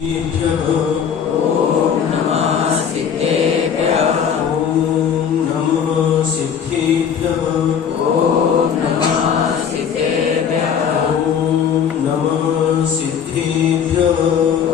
ओम नमः सिद्धेभ्यः। ओम नमः सिद्धेभ्यः। ओम नमः सिद्धेभ्यः। ओम नमः सिद्धेभ्यः।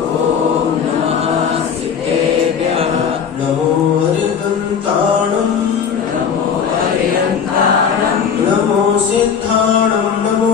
ओम नमः सिद्धेभ्यः। नमो हरिदन्ताणं नमो हरिदन्ताणं नमो सिद्धाणं नमो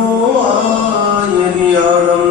आयर्याणं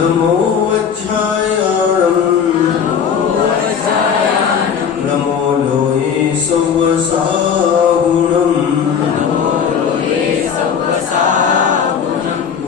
नमो वज्रायाणं नमो लोये सव्वसाहुणं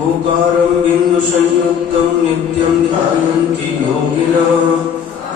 ओंकारं बिन्दुसंयुक्तं नित्यं ध्यायन्ति योगिनः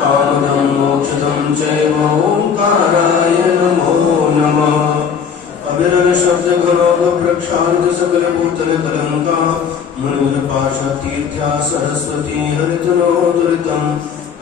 कामदं मोक्षदं चैव ओंकाराय नमो नमः। अविरल शब्द घनोग प्रक्षालित सकल भूतल कलंका मुनिर्पाशतीर्थ्या सरस्वती हरितनोदृतम्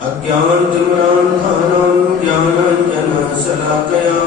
अज्ञानतिमिरान्धानां ज्ञानाञ्जनशलाकया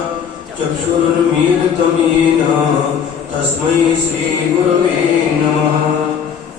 चक्षुरुन्मीलितं येन तस्मै श्रीगुरवे नमः।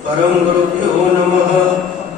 परं गुरुभ्यो नमः।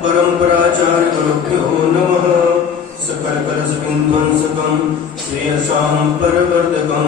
परम्पराचार्यगुरुभ्यो नमः। सकलकलशविध्वंसकं श्रेयसां परवर्धकं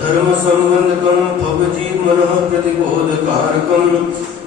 धर्मसंबन्धकं भवजीवनः प्रतिबोधकारकम्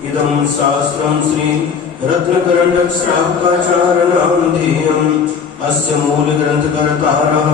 इदं शास्त्रं श्री रत्नकरण्डक श्रावकाचार्यनामधेयम् अस्य मूलग्रन्थकर्तारः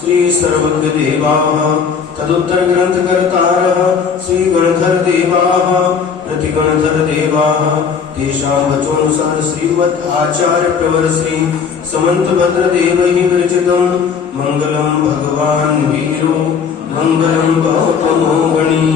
श्री सर्वज्ञदेवाः तदुत्तरग्रन्थकर्तारः श्री गणधरदेवाः प्रतिगणधरदेवाः तेषां वचोनुसार श्रीमद् आचार्यप्रवर श्री समन्तभद्रदेवैः विरचितं मङ्गलं भगवान् वीरो मङ्गलं गौतमो गणी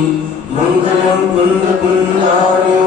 मङ्गलं कुन्दकुन्दार्यो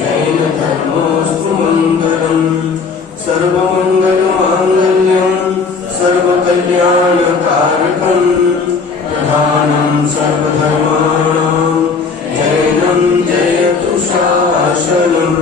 जैनधर्मोऽस्तु मङ्गलम् सर्वमङ्गलमाङ्गल्यं सर्वकल्याणकारकं प्रधानं सर्वधर्माणां जैनं जयतु शासनं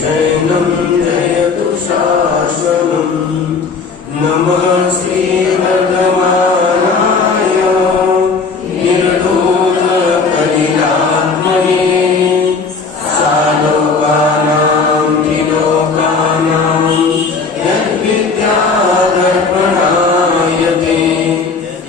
जैनं जयतु शासनं। नमः श्रीवर्धमानाय निर्धूतकलिलात्मने सालोकानां त्रिलोकानां यद्विद्यादर्पणायते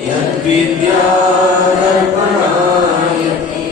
यद्विद्यादर्पणायते।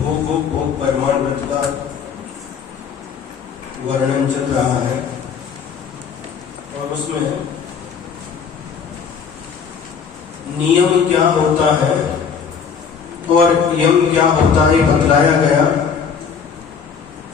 भोग परिमाण व्रत का वर्णन चल रहा है और उसमें नियम क्या होता है और यम क्या होता है बतलाया गया।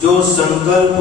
जो संकल्प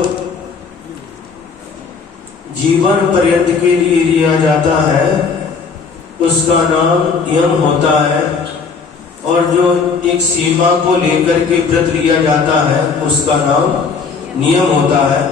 जीवन पर्यंत के लिए लिया जाता है उसका नाम यम होता है और जो एक सीमा को लेकर के व्रत लिया जाता है उसका नाम नियम होता है।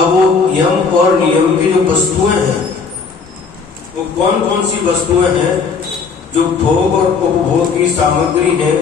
अब वो यम और नियम की जो वस्तुएं हैं वो कौन कौन सी वस्तुएं हैं जो भोग और उपभोग की सामग्री है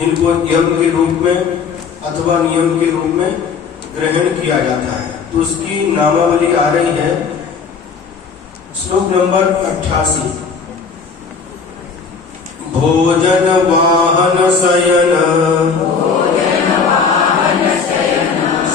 जिनको यम के रूप में अथवा नियम के रूप में ग्रहण किया जाता है। तो उसकी नामावली आ रही है श्लोक नंबर 88। भोजन वाहन शयन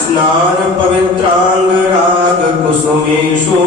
स्नान पवित्रांग राग कुसुमेषु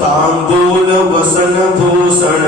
तांबूल वसन भूषण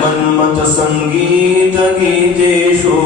मन्मथ संगीत गीतेषु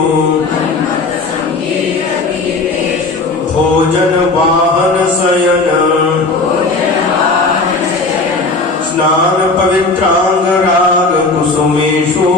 भोजन वाहन शयन स्नान पवित्रांग राग कुसुमेषु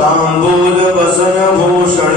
तांबूल वसन भूषण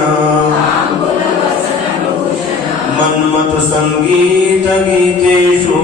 मन्मथ संगीत गीतेषु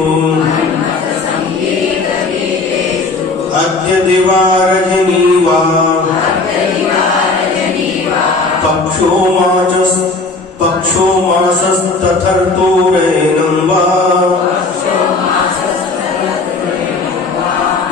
अद्य दिवा रजनी वा पक्षो मासस्तथर्तुरेनं वा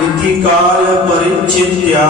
इति काल परिच्छिद्या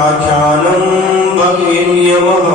प्रत्याख्यानं भवेन्यमः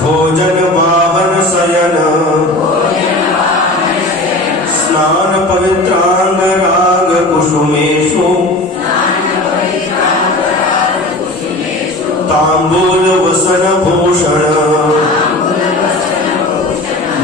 भोजन वाहन शयन स्नान पवित्रांग राग कुसुमेषु तांबूल वसन भूषण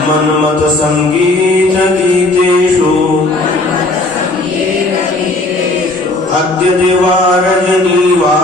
मन्मथ संगीत गीतेषु अद्य दिवा रजनीवा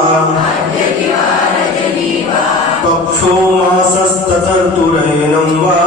पक्षो मासस्ततर्तुरैनं वा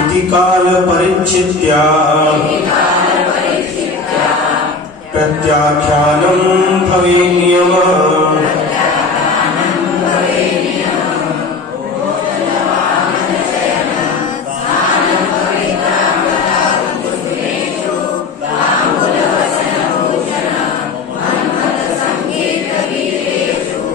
इति काल परिच्छित्या प्रत्याख्यानं भवेन्यमः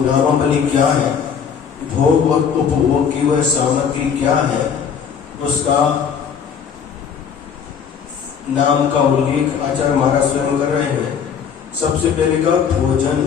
नामावली क्या है, भोग और उपभोग की वह सामग्री क्या है, उसका नाम का उल्लेख आचार्य महाराज स्वयं कर रहे हैं। सबसे पहले का भोजन।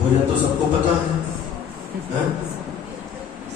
भोजन तो सबको पता है?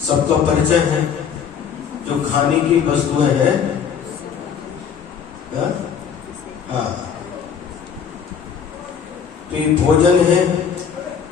सबका परिचय है। जो खाने की वस्तुएं है, हाँ, तो ये भोजन है।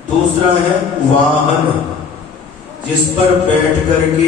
दूसरा है वाहन, जिस पर बैठ करके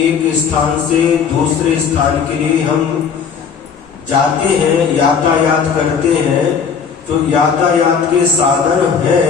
एक स्थान से दूसरे स्थान के लिए हम जाते हैं, यातायात करते हैं। जो यातायात के साधन है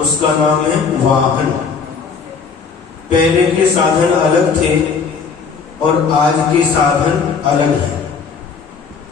उसका नाम है वाहन। पहले के साधन अलग थे और आज के साधन अलग हैं।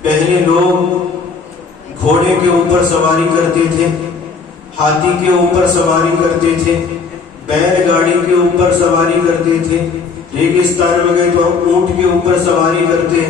पहले लोग घोड़े के ऊपर सवारी करते थे, हाथी के ऊपर सवारी करते थे, बैलगाड़ी के ऊपर सवारी करते थे। रेगिस्तान में गए तो हम ऊंट के ऊपर सवारी करते,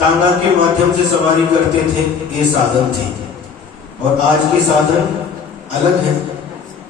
तांगा के माध्यम से सवारी करते थे। ये साधन थे। और आज के साधन अलग है।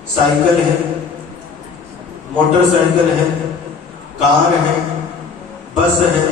साइकिल है, मोटरसाइकिल है, कार है, बस है,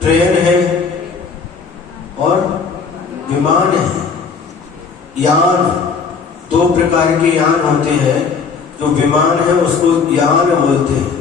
ट्रेन है और विमान है। यान, दो प्रकार के यान होते हैं। जो विमान है उसको यान बोलते हैं।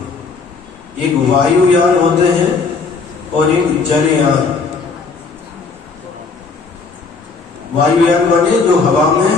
एक वायुयान होते हैं और एक जलयान। वायुयान माने जो हवा में,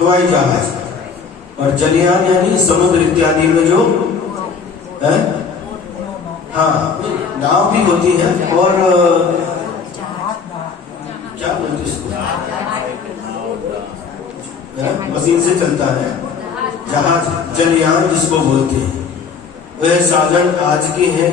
हवाई जहाज। और जलयान यानी समुद्र इत्यादि में जो है, हाँ, नाव भी होती है। और क्या बोलते इसको, मशीन से चलता है जहाज, जलयान जिसको बोलते हैं। वह साधन आज के हैं।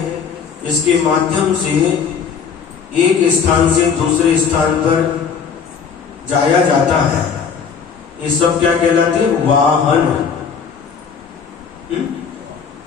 इसके माध्यम से एक स्थान से दूसरे स्थान पर जाया जाता है। ये सब क्या कहलाते हैं? वाहन।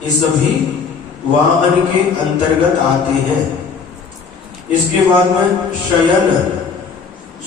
ये सभी वाहन के अंतर्गत आते हैं। इसके बाद में शयन।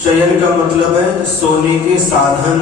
शयन का मतलब है सोने के साधन।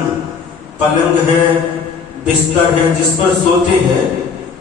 पलंग है, बिस्तर है, जिस पर सोते हैं,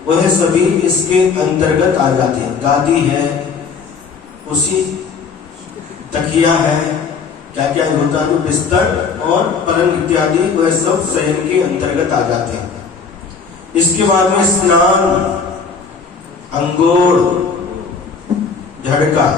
वह सभी इसके अंतर्गत आ जाते हैं। गादी है, उसी तकिया है, क्या क्या होता है, बिस्तर और पलंग इत्यादि, वह सब शयन के अंतर्गत आ जाते हैं। इसके बाद में स्नान, अंगोड़, झड़का,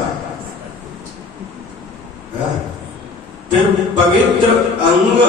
फिर पवित्र अंग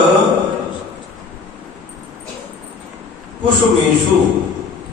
कुसुमेषु,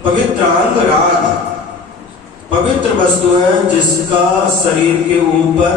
पवित्र अंग राग, पवित्र वस्तु है जिसका शरीर के ऊपर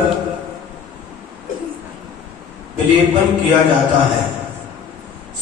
विलेपन किया जाता है।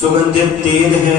सुगंधित तेल है,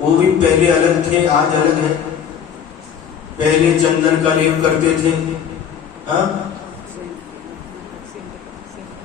वो भी पहले अलग थे, आज अलग है। पहले चंदन का लेप करते थे,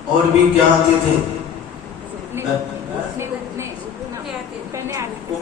और भी क्या आते थे,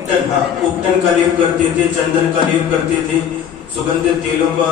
उपटन, हाँ, उपटन का लेप करते थे, चंदन का लेप करते थे, सुगंधित तेलों का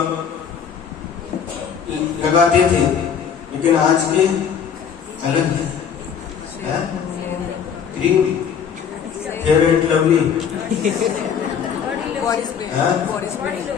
लगाते थे। लेकिन आज के अलग है, क्रीम, फेयर एंड लवली,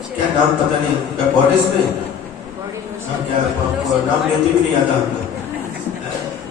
क्या नाम पता नहीं, क्या बॉडीज में, हाँ, क्या नाम लेते भी नहीं आता हमको,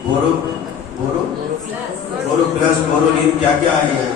बोरो बोरो बोरो प्लस बोरोलिन, क्या क्या आ गया।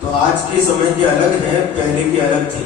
तो आज के समय के अलग है, पहले की अलग थी।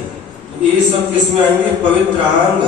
तो ये सब किसमें आएंगे? पवित्र अंग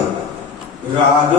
राग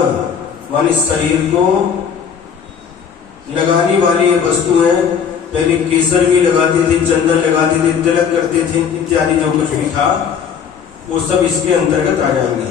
वाली शरीर को लगाने वाली वस्तु है। पहले केसर भी लगाते थे, चंदन लगाते थे, तिलक करते थे, इत्यादि जो कुछ भी था वो सब इसके अंतर्गत आ जाएंगे।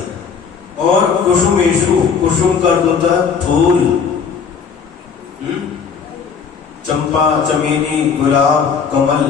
और कुसुमेशु, कुसुम का अर्थ होता है फूल, चंपा, चमेली, गुलाब, कमल,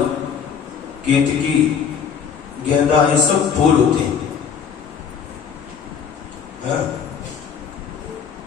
केतकी, गेंदा, ये सब फूल होते हैं।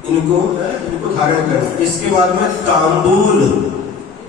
इनको धारण करना। इसके बाद में तांबूल,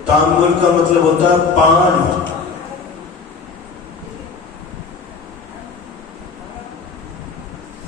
तांबूल का मतलब होता है पान।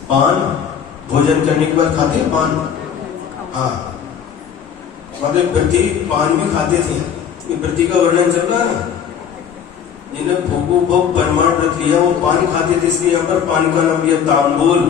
पान भोजन करने के बाद खाते हैं पान, हाँ, मतलब प्रति पान भी खाते थे। ये प्रति का वर्णन चल रहा है, जिन्हें भोगो भोग परमाण व्रत लिया वो पान खाते थे, इसलिए यहाँ पर पान का नाम दिया तांबूल।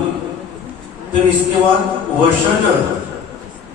फिर इसके बाद वसन,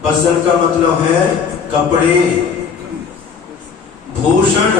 वसन का मतलब है कपड़े। भूषण,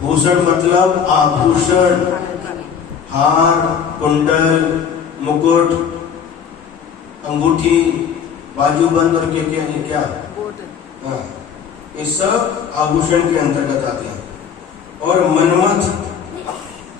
भूषण मतलब आभूषण, हार, कुंडल, मुकुट, अंगूठी, बाजूबंद और क्या हाँ, ये सब आभूषण के अंतर्गत आते हैं। और मनमथ,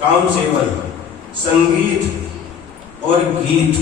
काम सेवन, संगीत और गीत,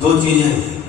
दो चीजें हैं,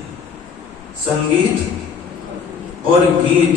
संगीत और गीत।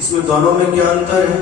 इसमें दोनों में क्या अंतर है?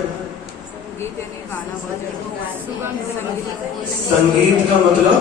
संगीत का मतलब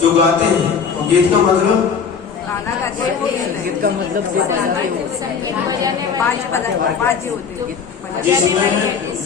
जो गाते हैं, और गीत का मतलब गीत का मतलब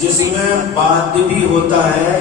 जिसमें वाद्य भी होता है,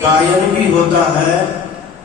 गायन भी होता है,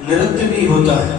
नृत्य भी होता है।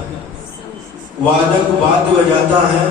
वादक वाद्य बजाता है,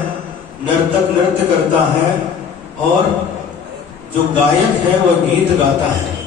नर्तक नृत्य करता है, और जो गायक है वह गीत गाता है।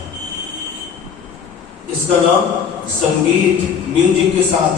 इसका नाम संगीत, म्यूजिक के साथ,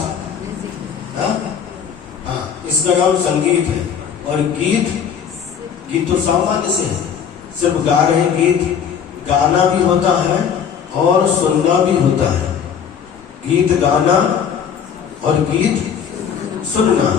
हाँ, इसका नाम संगीत है। और गीत, गीत तो सामान्य से है, सिर्फ गा रहे गीत, गाना भी होता है और सुनना भी होता है। गीत गाना और गीत सुनना।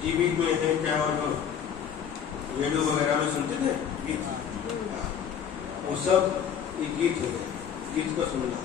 टीवी में है क्या, और रेडियो वगैरह में सुनते थे गीत, वो सब ये गीत हो गए, गीत को सुनना।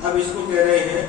अब इसको कह रहे हैं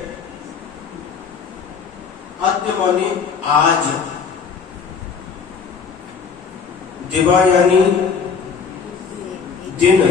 अद्य माने आज, दिवा यानी दिन,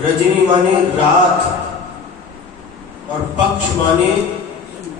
रजनी माने रात, और पक्ष माने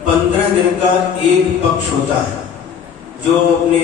15 दिन का एक पक्ष होता है। जो अपने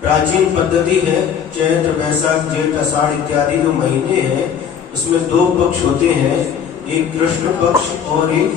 प्राचीन पद्धति है, चैत्र, वैशाख, जेठ, आषाढ़ इत्यादि जो महीने हैं, उसमें 2 पक्ष होते हैं, एक कृष्ण पक्ष और एक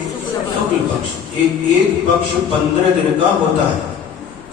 शुक्ल पक्ष। एक पक्ष 15 दिन का होता है।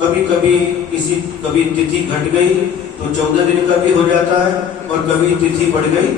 कभी तिथि घट गई तो 14 दिन का भी हो जाता है, और कभी तिथि बढ़ गई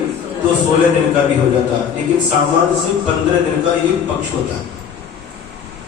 तो 16 दिन का भी हो जाता है, लेकिन सामान्य से 15 दिन का एक पक्ष होता है।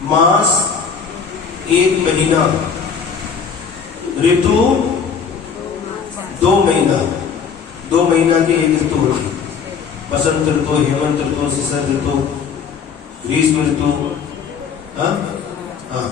मास 1 महीना, ऋतु 2 महीना, 2 महीना की एक ऋतु होती है। बसंत ऋतु, हेमंत ऋतु, शिशिर ऋतु, ग्रीष्म ऋतु,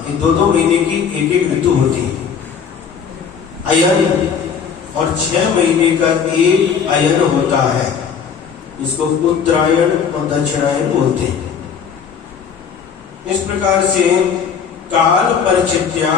ये 2 महीने की एक ऋतु होती है। अयन, और 6 महीने का एक अयन होता है, इसको उत्तरायण और दक्षिणायन बोलते हैं। इस प्रकार से काल परिचित्या,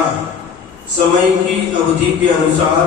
समय की अवधि के अनुसार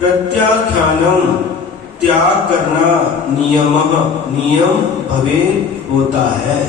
प्रत्याख्यानम, त्याग करना नियम भवे होता है।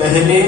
पहले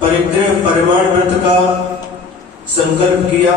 परिग्रह परिमाण व्रत का संकल्प किया,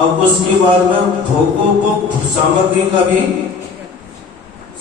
अब उसके बाद में भोगोपभोग सामग्री का भी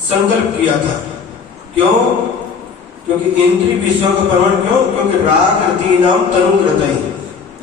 संकल्प किया था। क्यों? क्योंकि इंद्रिय विषयों का परिमाण, क्यों? क्योंकि राग रति नाम तनुग्रतई,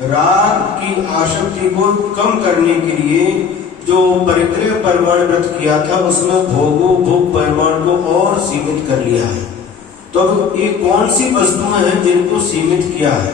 राग की आसक्ति को कम करने के लिए जो परिग्रह परिमाण व्रत किया था उसमें भोग परिमाण को और सीमित कर लिया है। तो अब ये कौन सी वस्तुएं हैं जिनको सीमित किया है?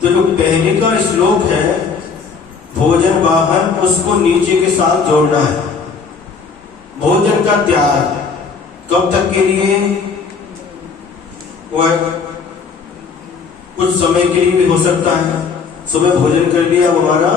तो जो पहले का श्लोक है भोजन वाहन, उसको नीचे के साथ जोड़ना है। भोजन का त्याग कब तक के लिए? वह कुछ समय के लिए भी हो सकता है। सुबह भोजन कर लिया, वो हमारा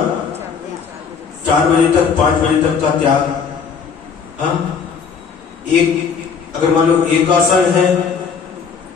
4 बजे तक 5 बजे तक का त्याग। एक अगर मान लो एकासन है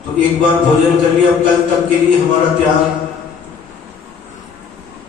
तो एक बार भोजन कर लिया, कल तक के लिए हमारा त्याग।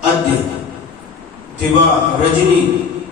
अद्य दिवा रजनी,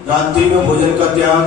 रात्रि में भोजन का त्याग।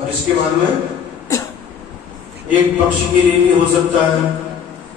और इसके बाद में एक पक्ष के लिए भी हो सकता है।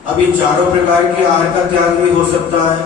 अभी चारों प्रकार के आहार का त्याग भी हो सकता है,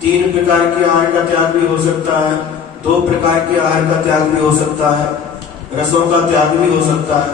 3 प्रकार के आहार का त्याग भी हो सकता है, 2 प्रकार के आहार का त्याग भी हो सकता है, रसों का त्याग भी हो सकता है।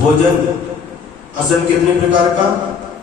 भोजन असन कितने प्रकार का?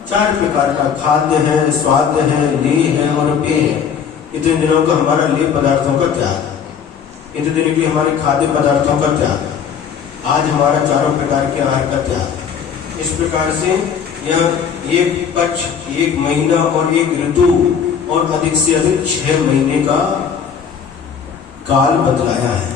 4 प्रकार का। खाद्य है, स्वाद्य है, लेय है और पेय है। इतने दिनों का हमारा लेय पदार्थों का त्याग, इतने दिन के लिए हमारे खाद्य पदार्थों का त्याग, आज हमारा चारों प्रकार के आहार का त्याग। इस प्रकार से यह एक पक्ष, एक महीना और एक ऋतु और अधिक से अधिक 6 महीने का काल बतलाया है।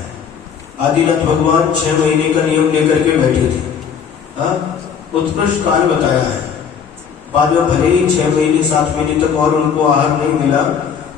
आदिनाथ भगवान 6 महीने का नियम लेकर के बैठे थे। उत्कृष्ट काल बताया है। बाद में भले ही 6 महीने 7 महीने तक और उनको आहार नहीं मिला,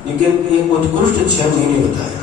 लेकिन एक उत्कृष्ट 6 महीने बताया।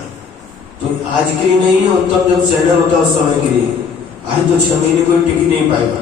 तो आज के लिए नहीं है, उत्तम जब सेना होता उस समय के लिए। आज तो 6 महीने कोई टिक ही नहीं पाएगा।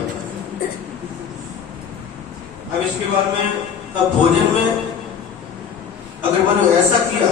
अब इसके बाद में अब भोजन में अगर मैंने ऐसा किया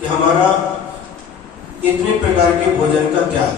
कि हमारा इतने प्रकार के भोजन का त्याग,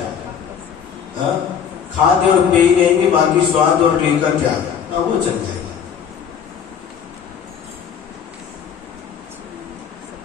खाद्य और पेय रहेंगे, बाकी स्वाद और लेय का त्याग, वो चल जाएगा।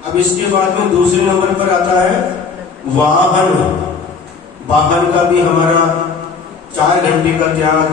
अब इसके बाद में दूसरे नंबर पर आता है वाहन। वाहन का भी हमारा 4 घंटे का त्याग,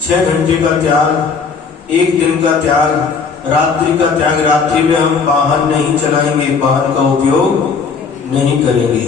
6 घंटे का त्याग, 1 दिन का त्याग, रात्रि का त्याग। रात्रि में हम वाहन नहीं चलाएंगे, वाहन का उपयोग नहीं करेंगे।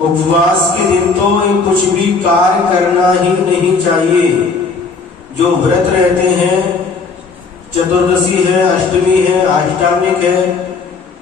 उपवास के दिन तो कुछ भी कार्य करना ही नहीं चाहिए। जो व्रत रहते हैं, चतुर्दशी है, अष्टमी है, अष्टामिक है,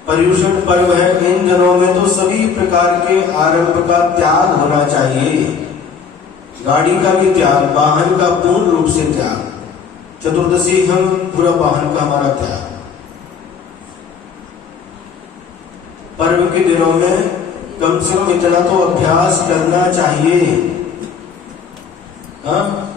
पर्युषण पर्व है, इन दिनों में तो सभी प्रकार के आरंभ का त्याग होना चाहिए। गाड़ी का भी त्याग, वाहन का पूर्ण रूप से त्याग। चतुर्दशी हम पूरा वाहन का हमारा त्याग। पर्व के दिनों में कम से कम इतना तो अभ्यास करना चाहिए।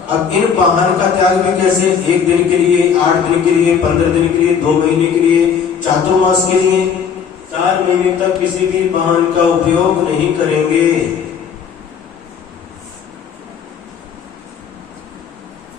अब इन वाहन का त्याग भी कैसे? 1 दिन के लिए, 8 दिन के लिए, 15 दिन के लिए, 2 महीने के लिए, चातुर्मास के लिए, 4 महीने तक किसी भी वाहन का उपयोग नहीं करेंगे।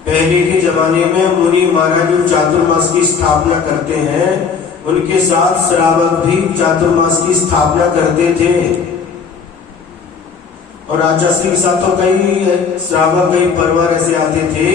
पहले के जमाने में मुनि महाराज जो चातुर्मास की स्थापना करते हैं, उनके साथ श्रावक भी चातुर्मास की स्थापना करते थे। और राजश्री के साथ तो कई श्रावक, कई परिवार ऐसे आते थे।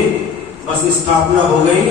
बस स्थापना हो गई,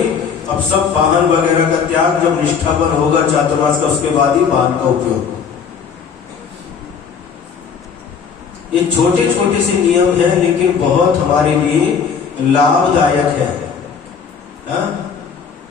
अब सब वाहन वगैरह का त्याग जब निष्ठापन होगा चातुर्मास का, उसके बाद ही वाहन का उपयोग। ये छोटे छोटे से नियम है, लेकिन बहुत हमारे लिए लाभदायक है।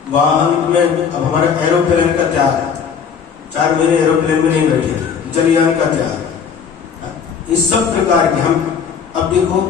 वाहन में अब हमारा एरोप्लेन का त्याग, 4 महीने एरोप्लेन में नहीं बैठे, जलयान का त्याग, इस सब प्रकार के हम अब देखो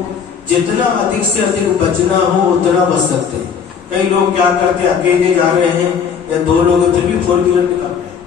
जितना अधिक से अधिक बचना हो उतना बच सकते हैं। कई लोग क्या करते हैं, अकेले जा रहे हैं या 2 लोग फिर भी 4 व्हीलर निकाल रहे हैं।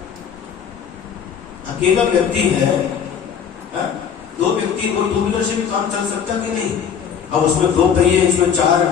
अकेला व्यक्ति है, 2 व्यक्ति को 2 व्हीलर से भी काम चल सकता कि नहीं? अब उसमें 2 पहिए, इसमें 4,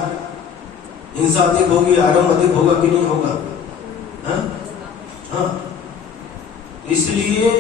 हिंसा अधिक होगी, आराम अधिक होगा कि नहीं होगा? हाँ, इसलिए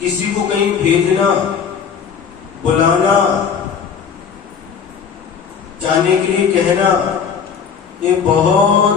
किसी को कहीं भेजना, बुलाना, जाने के लिए कहना, ये बहुत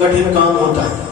कठिन काम होता है।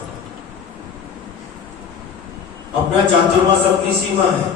अपना चातुर्मास अपनी सीमा है।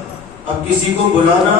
अब किसी को बुलाना,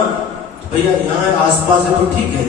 भैया यहाँ आसपास है तो ठीक है,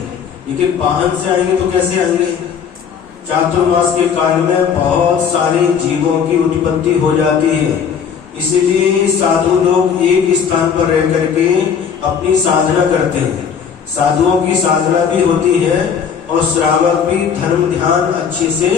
लेकिन वाहन से आएंगे तो कैसे आएंगे? चातुर्मास के काल में बहुत सारे जीवों की उत्पत्ति हो जाती है। इसलिए साधु लोग एक स्थान पर रह करके अपनी साधना करते हैं। साधुओं की साधना भी होती है और श्रावक भी धर्म ध्यान अच्छे से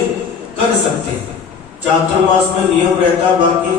कर सकते हैं। चातुर्मास में नियम रहता, बाकी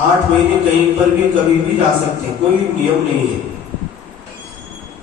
8 महीने कहीं पर भी कभी भी जा सकते हैं, कोई नियम नहीं है।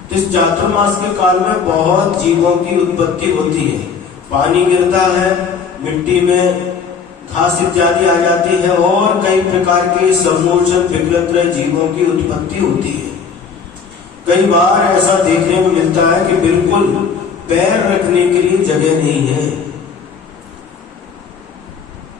तो इस चातुर्मास के काल में बहुत जीवों की उत्पत्ति होती है। पानी गिरता है, मिट्टी में घास इत्यादि आ जाती है और कई प्रकार के समूर्छन विकृत जीवों की उत्पत्ति होती है। कई बार ऐसा देखने में मिलता है कि बिल्कुल पैर रखने के लिए जगह नहीं है।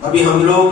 अभी हम लोग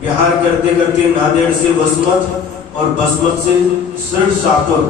बिहार करते करते नांदेड़ से बसमत और बसमत से सिरड शाहपुर,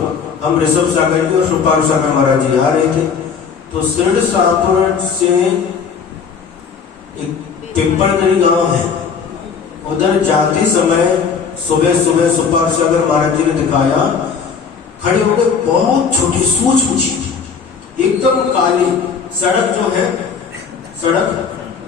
हम ऋषभ सागर जी और सुपाल सागर महाराज जी आ रहे थे। तो सिरड शाहपुर से एक पिंपलगढ़ी गांव है, उधर जाते समय सुबह सुबह सुपाल सागर महाराज जी ने दिखाया, खड़े हो गए, बहुत छोटी सूच ऊंची एकदम काली सड़क, जो है सड़क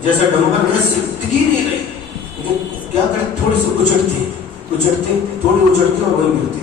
जैसा डंबर है, टिकी नहीं रही, लेकिन क्या करें, थोड़ी सी उचटते थोड़ी उचटते और वही गिरते,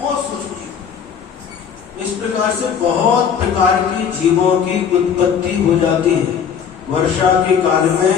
बहुत सोच। इस प्रकार से बहुत प्रकार की जीवों की उत्पत्ति हो जाती है। वर्षा के काल में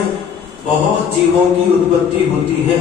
बहुत जीवों की उत्पत्ति होती है।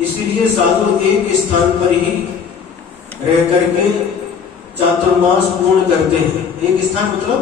इसलिए साधु एक स्थान पर ही रह करके चातुर्मास पूर्ण करते हैं। एक स्थान मतलब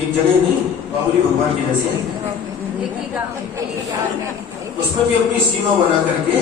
एक जगह नहीं, बाबुली भगवान के जैसे उसमें भी अपनी सीमा बना करके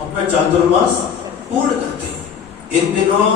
अपना चातुर्मास पूर्ण करते हैं। इन दिनों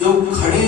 जो खड़े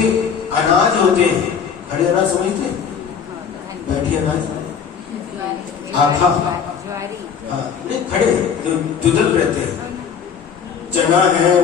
अनाज होते हैं, खड़े अनाज समझते हैं, बैठी अनाज, आखा, नहीं खड़े जो दुदल रहते हैं, चना है,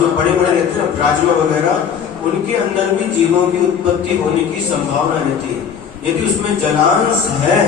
जो बड़े बड़े रहते हैं राजमा वगैरह, उनके अंदर भी जीवों की उत्पत्ति होने की संभावना रहती है। यदि उसमें जलांश है,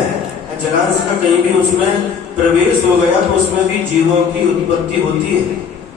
जलांश का कहीं भी उसमें प्रवेश हो गया तो उसमें भी जीवों की उत्पत्ति होती है।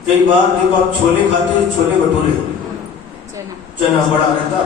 कई बार देखो आप छोले खाते, छोले भटूरे, चना बड़ा रहता,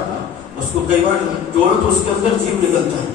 उसको कई बार जोड़ो तो उसके अंदर जीव निकलता है।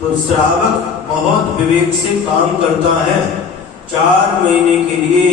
तो श्रावक बहुत विवेक से काम करता है। 4 महीने के लिए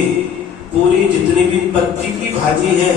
पूरी जितनी भी पत्ती की भाजी है,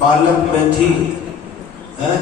पालक, मेथी है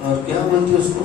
और क्या बोलते हैं उसको,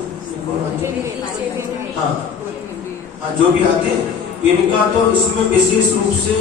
हाँ जो भी आते हैं, इनका तो इसमें विशेष रूप से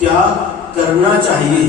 त्याग करना चाहिए,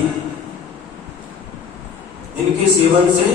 इनके सेवन से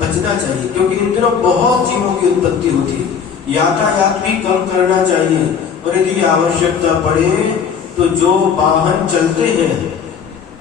बचना चाहिए, क्योंकि इन दिनों बहुत जीवों की उत्पत्ति होती है। यातायात भी कम करना चाहिए, और यदि आवश्यकता पड़े तो जो वाहन चलते हैं,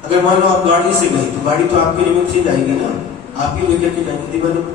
अगर मान लो आप गाड़ी से गए तो गाड़ी तो आपके निमित्त से जाएगी ना, आप ही लेकर के जाएंगे। यदि मतलब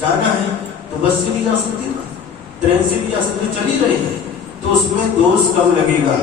जाना है तो बस से भी जा सकते ना, ट्रेन से भी जा सकते, चल ही रहे हैं तो उसमें दोष कम लगेगा।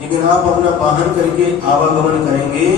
लेकिन आप अपना वाहन करके आवागमन करेंगे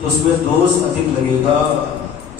तो उसमें दोष अधिक लगेगा।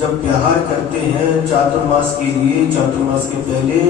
जब व्यवहार करते हैं चातुर्मास के लिए, चातुर्मास के पहले,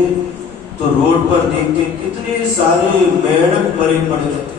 तो रोड पर देखते कितने सारे मेढक पड़े पड़े रहते,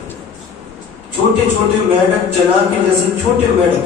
छोटे छोटे मेढक, चना के जैसे छोटे मेढक।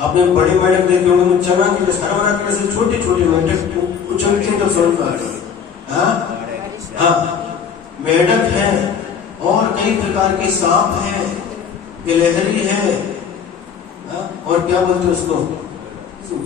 आपने बड़े मेढक देखे होंगे, चना के जैसे, हरभरा के जैसे छोटे छोटे मेढक उछलते तो समझ में आ रही। मेढक है और कई प्रकार के सांप है, गिलहरी है, और क्या बोलते हैं उसको,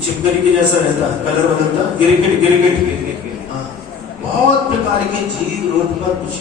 छिपकली के जैसा रहता है, कलर बदलता, गिरगिट, बहुत प्रकार के जीव रोड पर कुछ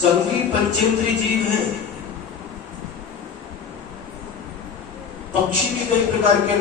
संगी पंचेंद्री जीव हैं। पक्षी भी कई प्रकार के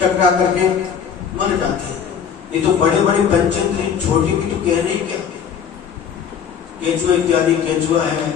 टकरा करके मर जाते हैं। ये तो बड़े बड़े पंचेंद्री, छोटी की तो कहने ही क्या, केंचुआ इत्यादि, केंचुआ है,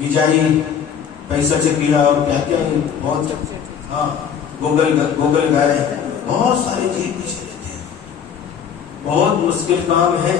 गिजाई, पैसा चकीड़ा और क्या क्या है, बहुत गोगल गाय, बहुत सारे जीव पीछे रहते हैं। बहुत मुश्किल काम है।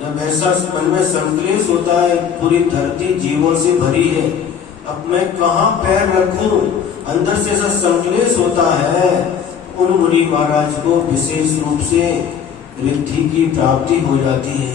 जब ऐसा मन में संकलेश होता है, पूरी धरती जीवों से भरी है, अब मैं कहाँ पैर रखूं, अंदर से ऐसा संकलेश होता है, उन मुनि महाराज को विशेष रूप से रिद्धि की प्राप्ति हो जाती है,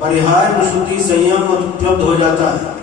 परिहार विशुद्धि संयम उपलब्ध हो जाता है।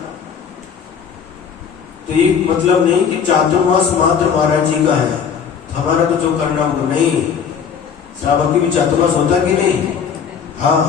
तो ये मतलब नहीं कि चातुर्मास मात्र महाराज जी का है, हमारा तो जो करना वो नहीं। श्रावक की भी चातुर्मास होता कि नहीं? हाँ,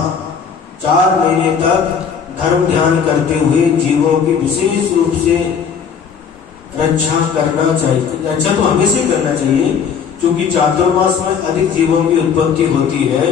4 महीने तक धर्म ध्यान करते हुए जीवों की विशेष रूप से रक्षा करना चाहिए। रक्षा तो हमेशा ही करना चाहिए, क्योंकि चातुर्मास में अधिक जीवों की उत्पत्ति होती है,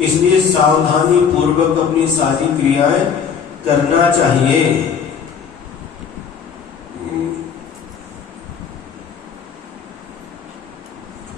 इसलिए सावधानी पूर्वक अपनी सारी क्रियाएं करना चाहिए।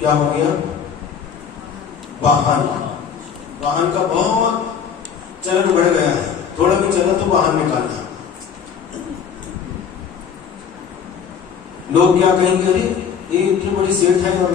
क्या हो गया? वाहन, वाहन का बहुत चलन बढ़ गया है, थोड़ा भी चला तो वाहन निकालना। लोग क्या कहेंगे, अरे ये इतनी बड़ी सेठ है और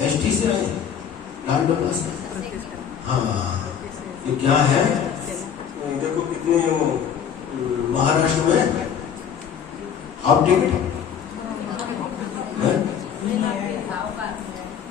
एसटी से आए, लाल डब्बा से। हाँ, ये क्या है? देखो कितने वो महाराष्ट्र में हाफ टिकट,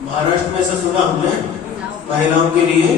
महाराष्ट्र में ऐसा सुना हमने, महिलाओं के लिए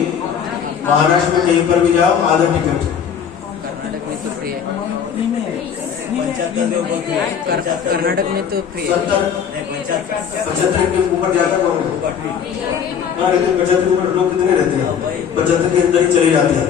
महाराष्ट्र में कहीं पर भी जाओ आधा टिकट। कर्नाटक में तो फ्री है, कर्नाटक में तो फ्री है। 75 के ऊपर जाकर कहाँ रहते हैं? 75 के ऊपर लोग कितने रहते हैं? 75 के अंदर ही चले जाते हैं।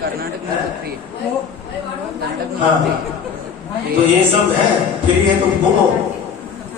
कर्नाटक में तो फ्री है, कर्नाटक में हाँ, फ्री है। तो ये सब है, फ्री है तो घूमो।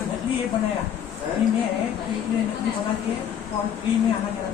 नकली ये बनाया, फ्री में है, नकली बना के और फ्री में आना जाना।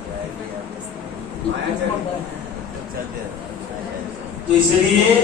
तो इसलिए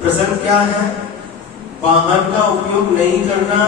प्रश्न क्या है? वाहन का उपयोग नहीं करना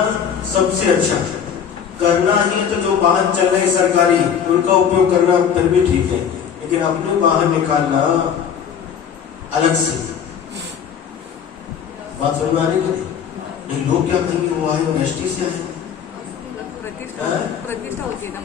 सबसे अच्छा। करना ही तो जो वाहन चल रहे सरकारी, उनका उपयोग करना फिर भी ठीक है, लेकिन अपने वाहन निकालना अलग से। बात समझ में आ रही है? नहीं, लोग क्या कहेंगे, वो आए और एसटी से आए। प्रतिष्ठा होती है ना,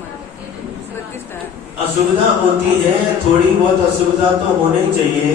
प्रतिष्ठा है। असुविधा होती है, थोड़ी बहुत असुविधा तो होनी चाहिए।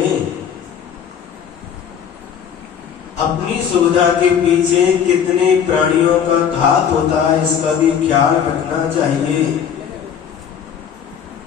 अपनी सुविधा के पीछे कितने प्राणियों का घात होता है, इसका भी ख्याल रखना चाहिए।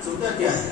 सुविधा क्या है?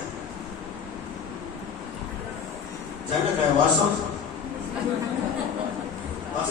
जाना क्या है? वासव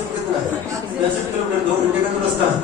कितना है? 65 किलोमीटर, 2 घंटे का तो रास्ता है।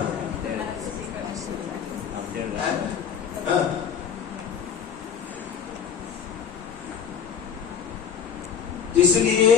इसलिए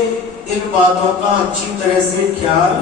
इन बातों का अच्छी तरह से ख्याल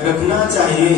रखना चाहिए।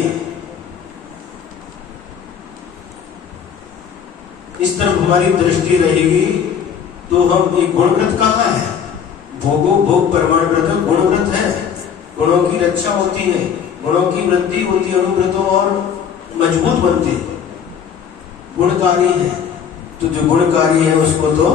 इस तरफ हमारी दृष्टि रहेगी तो हम एक गुणव्रत कहाँ है? भोगो भोग प्रमाण व्रत गुणव्रत है, गुणों की रक्षा होती है, गुणों की वृद्धि होती है, अनुव्रतों और मजबूत बनते हैं, गुणकारी है। तो जो गुणकारी है उसको तो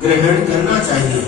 ग्रहण करना चाहिए।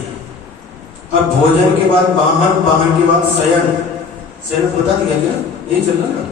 अब भोजन के बाद वाहन, वाहन के बाद शयन। शयन बता दिया क्या? यही चल रहा ना।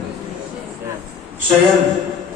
शयन,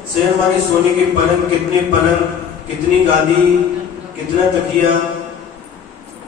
शयन माने सोने के पलंग, कितने पलंग, कितनी गादी, कितना तकिया,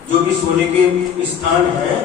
जो भी सोने के स्थान है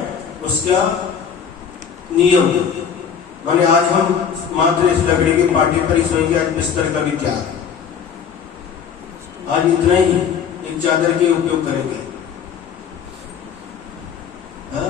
उसका नियम। माने आज हम मात्र इस लकड़ी के पाटे पर ही सोएंगे, आज बिस्तर का भी क्या, आज इतना ही एक चादर के उपयोग करेंगे। हाँ?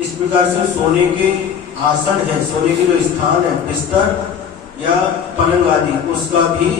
इस प्रकार से सोने के आसन है, सोने के जो स्थान है, बिस्तर या पलंग आदि, उसका भी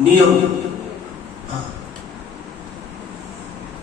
नियम। हाँ,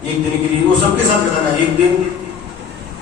एक दिन के लिए वो सबके साथ बताना, एक दिन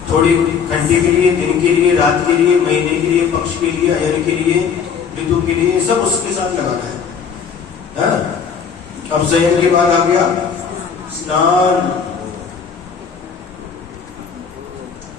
थोड़ी घंटे के लिए, दिन के लिए, रात के लिए, महीने के लिए, पक्ष के लिए, अयन के लिए, ऋतु के लिए, सब उसके साथ लगाना है। हाँ? अब शयन के बाद आ गया स्नान।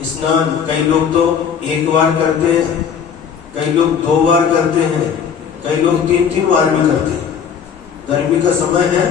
स्नान कई लोग तो 1 बार करते हैं, कई लोग 2 बार करते हैं, कई लोग 3-3 बार भी करते हैं। गर्मी का समय है,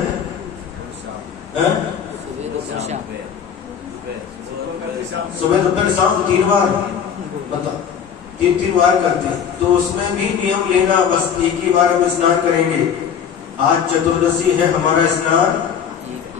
सुबह दोपहर शाम 3 बार। बता, 3 बार करते हैं, तो उसमें भी नियम लेना, बस एक ही बार हम स्नान करेंगे। आज चतुर्दशी है, हमारा स्नान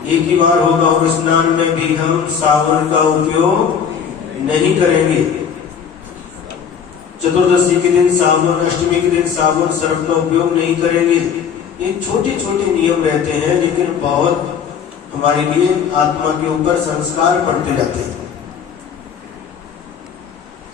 एक ही बार होगा और स्नान में भी हम साबुन का उपयोग नहीं करेंगे। चतुर्दशी के दिन साबुन, अष्टमी के दिन साबुन सर्फ का उपयोग नहीं करेंगे। ये छोटे छोटे नियम रहते हैं, लेकिन बहुत हमारे लिए आत्मा के ऊपर संस्कार पड़ते जाते हैं।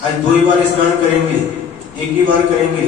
आज 2 ही बार स्नान करेंगे, एक ही बार करेंगे।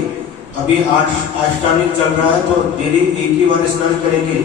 अभी अष्टांगिक चल रहा है तो डेली एक ही बार स्नान करेंगे।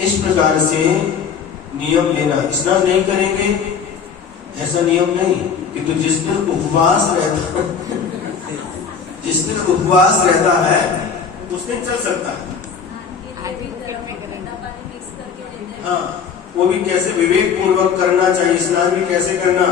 इस प्रकार से नियम लेना। स्नान नहीं करेंगे ऐसा नियम नहीं कि तो जिस दिन उपवास रहता है उस दिन चल सकता है। हाँ, वो भी कैसे विवेक पूर्वक करना चाहिए। स्नान भी कैसे करना,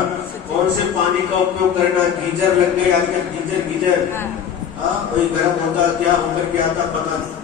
कौन से पानी का उपयोग करना। गीजर लग गए आजकल, गीजर हाँ वही गर्म होता, क्या होकर के आता पता नहीं।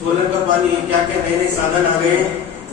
सोलर का पानी, क्या क्या नए नए साधन आ गए।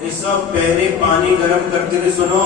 ये सब पहले पानी गर्म करते थे। सुनो,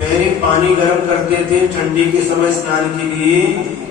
पहले पानी गर्म करते थे ठंडी के समय स्नान के लिए,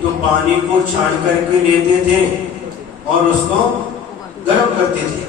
तो पानी को छान करके लेते थे और उसको गर्म करते थे।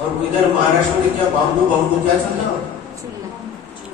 और इधर महाराष्ट्र में क्या बाम्बू क्या चल रहा है,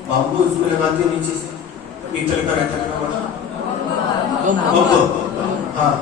बाम्बू उसमें लगाते नीचे से, पीतल का रहता है हाँ,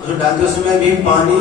तो डालते उसमें भी पानी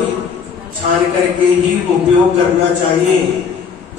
छान करके ही उपयोग करना चाहिए।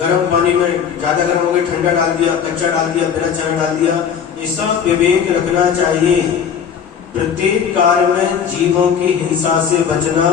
गर्म पानी में ज्यादा गर्म हो गया, ठंडा डाल दिया, कच्चा डाल दिया, बिना छाने डाल दिया, ये सब विवेक रखना चाहिए। प्रत्येक कार्य में जीवों की हिंसा से बचना,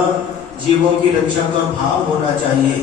जीवों की रक्षा का भाव होना चाहिए।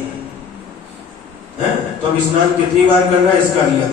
है? तो अब स्नान कितनी बार करना है इसका नियम।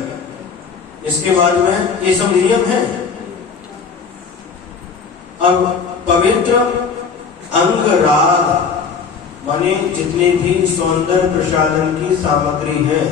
इसके बाद में ये सब नियम है। अब पवित्र अंग राग माने जितने भी सौंदर्य प्रसाधन की सामग्री है।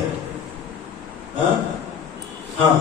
हाँ,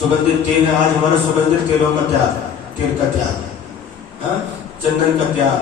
सुगंधित तेल है, आज हमारा सुगंधित तेलों का त्याग, तेल का त्याग, चंदन का त्याग,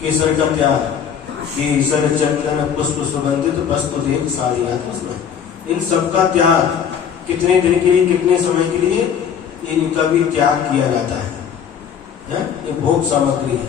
केसर का त्याग, केसर चंदन पुष्प सुगंधित वस्तु देख सारी उसमें इन सबका त्याग कितने दिन के लिए, कितने समय के लिए, इनका भी त्याग किया जाता है। ये भोग सामग्री है।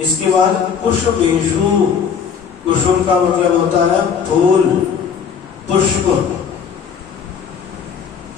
इसके बाद पुष्पेषु, कुसुम का मतलब होता है फूल, पुष्प।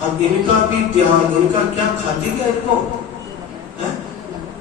अब इनका भी त्याग, इनका क्या खाती क्या इनको,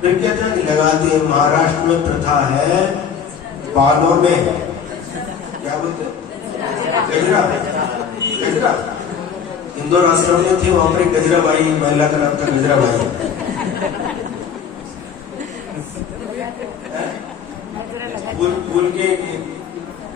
फिर कहते हैं लगाते हैं। महाराष्ट्र में प्रथा है बालों में क्या बोलते हैं, गजरा। इंदौर आश्रम में थे, वहां पर गजरा बाई, महिला का नाम था गजरा बाई। फूल के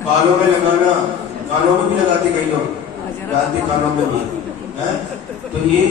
बालों में लगाना, कानों में भी लगाते कई लोग, डालते कानों में भी है। तो ये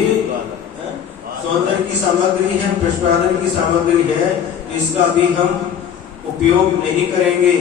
सौंदर्य की सामग्री है, प्रसाधन की सामग्री है। तो इसका भी हम उपयोग नहीं करेंगे,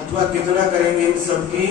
अथवा कितना करेंगे, इन सबकी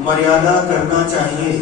मर्यादा करना चाहिए।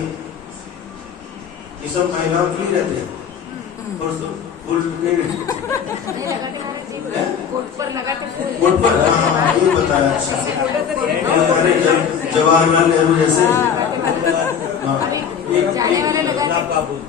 ये सब महिलाओं के लिए रहते हैं। और फूल कोट पर हाँ, ये बताया। अच्छा, हमारे जवाहरलाल नेहरू जैसे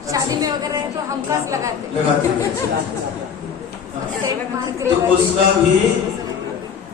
शादी में वगैरह तो हम खास लगाते हैं। तो उसका भी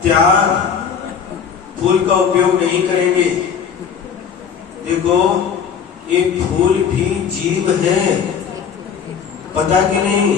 त्याग, फूल का उपयोग नहीं करेंगे। देखो, ये फूल भी जीव है, पता कि नहीं।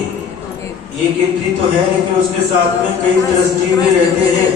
एक इंद्री तो है, लेकिन उसके साथ में कई दृष्टि भी रहते हैं।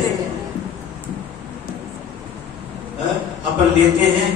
अपन लेते हैं,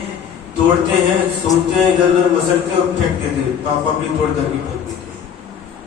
तोड़ते हैं, सूंघते हैं, इधर उधर मसलते और फेंक देते हैं, पापा भी तोड़ करके फेंक देते हैं।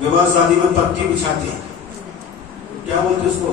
विवाह शादी में पत्ती बिछाते हैं, क्या बोलते उसको,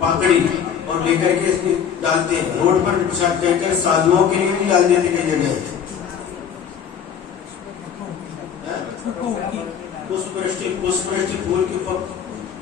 पाकड़ी, और लेकर के डालते हैं रोड पर बिछा कर। साधुओं के लिए भी डाल देते कई जगह। पुष्पवृष्टि फूल की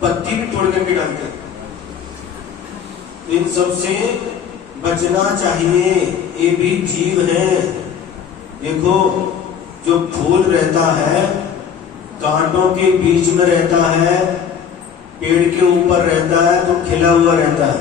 पत्ती भी तोड़ करके डालते हैं। इन सब से बचना चाहिए, ये भी जीव है। देखो, जो फूल रहता है कांटों के बीच में रहता है, पेड़ के ऊपर रहता है तो खिला हुआ रहता है,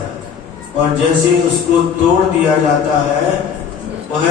और जैसे उसको तोड़ दिया जाता है वह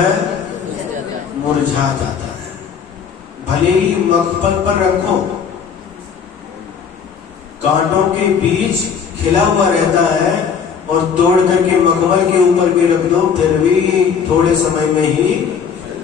मुरझा जाता है। भले ही मखमल पर रखो, कांटों के बीच खिला हुआ रहता है, और तोड़ करके मखमल के ऊपर भी रख दो, फिर भी थोड़े समय में ही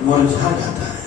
मुरझा जाता है।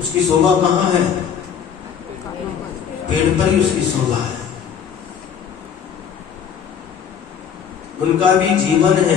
उसकी शोभा कहाँ है? पेड़ पर ही उसकी शोभा है। उनका भी जीवन है।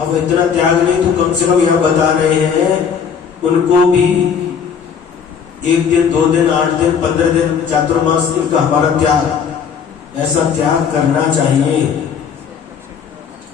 अब इतना त्याग नहीं तो कम से कम यहां बता रहे हैं, उनको भी 1 दिन 2 दिन 8 दिन 15 दिन चातुर्मास इनका हमारा त्याग, ऐसा त्याग करना चाहिए।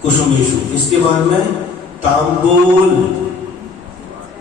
कुसुमेशु। इसके बाद में तांबूल।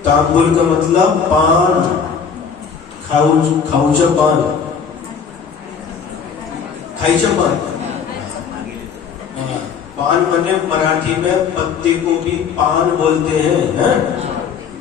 तांबूल का मतलब पान, खाऊचा पान, खाईचा पान। पान माने मराठी में पत्ते को भी पान बोलते हैं,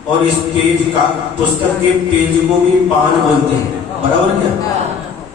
और इस पेज का, पुस्तक के पेज को भी पान बोलते हैं, बराबर क्या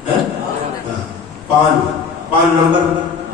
है? पान, पान नंबर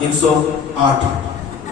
108,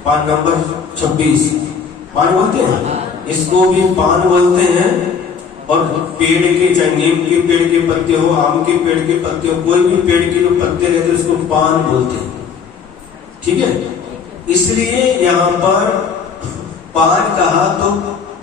पान नंबर 26 पान बोलते हैं, इसको भी पान बोलते हैं। और पेड़ के, चाहे नीम के पेड़ के पत्ते हो, आम के पेड़ के पत्ते हो, कोई भी पेड़ के जो पत्ते रहते हैं उसको पान बोलते हैं, ठीक है। इसलिए यहाँ पर पान कहा तो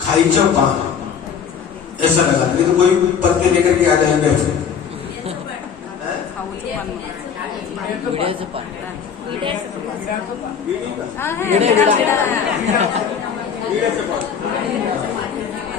खाईचा पान ऐसा लगा, नहीं तो कोई पत्ते लेकर के आ जाएंगे।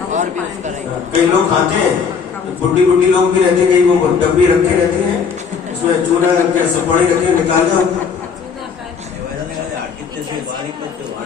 और भी उसका रहेगा। कई लोग खाते हैं, बुढ़ी बुढ़ी लोग भी रहते हैं, कई वो डब्बी रखे रहते हैं, उसमें चूना रख के सपड़ी रखे निकाल जाओ।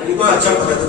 इनको अच्छा पता तो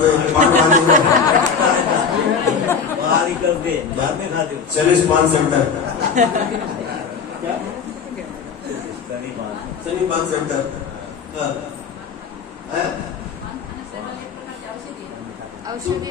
चलिए पान सेंटर, सनी पान सेंटर। औषधि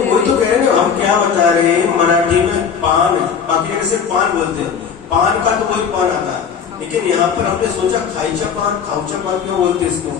वही तो कह रहे हैं हम, क्या बता रहे हैं। मराठी में पान, बाकी जगह से पान बोलते हैं, पान का तो वही पान आता है, लेकिन यहाँ पर हमने सोचा खाईचा पान, खाऊचा पान क्यों बोलते हैं इसको,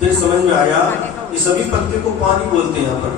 फिर समझ में आया ये सभी पत्ते को पान ही बोलते हैं। यहाँ पर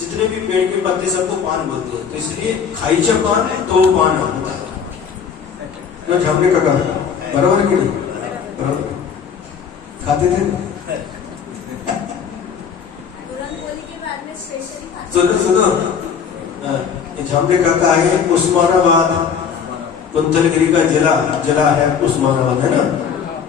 जितने भी पेड़ के पत्ते सबको पान बोलते हैं, तो इसलिए खाईचा पान तो पान होता है। हमने कहा बराबर कि नहीं, बराबर खाते थे। सुनो सुनो, झामरे काका है उस्मानाबाद, कुंथलगिरी का जिला है उस्मानाबाद, है ना।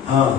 हाँ,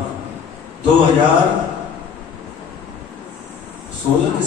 2016 के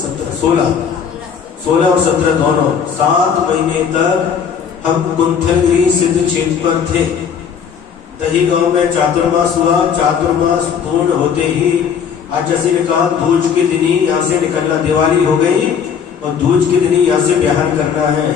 16 और 17 दोनों 7 महीने तक हम कुंथलगिरी सिद्ध क्षेत्र पर थे। दही गांव में चातुर्मास हुआ। चातुर्मास पूर्ण होते ही आज जैसे ने कहा दूज के दिन ही यहाँ से निकलना, दिवाली हो गई और दूज के दिन ही यहाँ से बिहार करना है,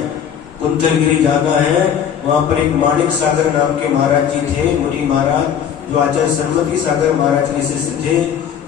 कुंथलगिरी जाना है। वहां पर एक माणिक सागर नाम के महाराज जी थे, मुनि महाराज, जो आचार्य सन्मति सागर महाराज के शिष्य थे,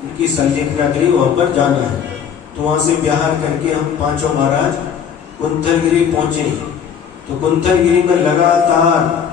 उनकी संलेखना के लिए वहां पर जाना है। तो वहां से बिहार करके हम पांचों महाराज कुंथलगिरी पहुंचे। तो कुंथलगिरी में लगातार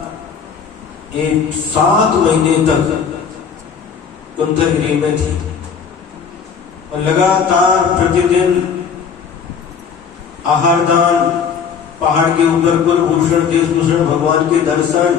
7 महीने तक कुंथलगिरी में थी, और लगातार प्रतिदिन आहारदान, पहाड़ के ऊपर कुलभूषण देशभूषण भगवान के दर्शन,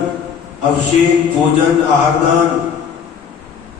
अभिषेक, पूजन, आहारदान,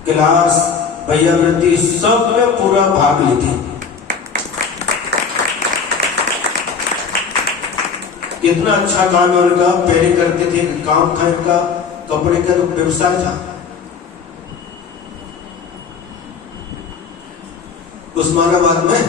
क्लास, भैयावृत्ति, सब में पूरा भाग लेते। कितना अच्छा काम है उनका, पहले करते थे, काम था इनका, कपड़े का तो व्यवसाय था। उस्मानाबाद में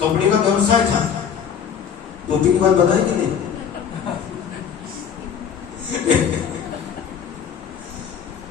कपड़े का व्यवसाय था। टोपी की बात बताई कि नहीं?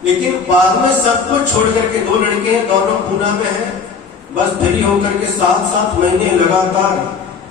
लेकिन बाद में सब कुछ छोड़ करके 2 लड़के हैं, दोनों पूना में हैं, बस फ्री होकर के 7-7 महीने लगातार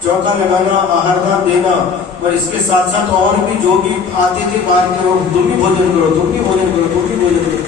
चौका लगाना, आहारदान देना, और इसके साथ साथ और भी जो भी आते थे बाहर के लोग, तुम भी भोजन करो, तुम भी भोजन करो, तुम भी भोजन करो।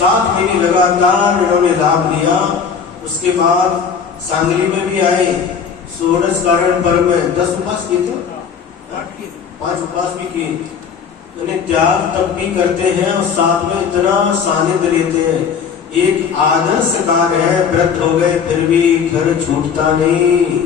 7 महीने लगातार इन्होंने लाभ लिया। उसके बाद सांगली में भी आए, सोरस कारण पर्व में 10 उपवास किए थे, 5 उपवास भी किए। उन्हें त्याग तब भी करते हैं और साथ में इतना सानिध्य लेते हैं। एक आदर्श कार्य है, व्रत हो गए फिर भी घर छूटता नहीं।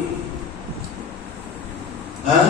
हाँ?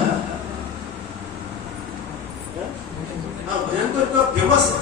हाँ, भजन तो इतना फेमस है।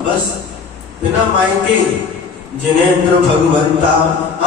बस बिना मायके जिनेन्द्र भगवंता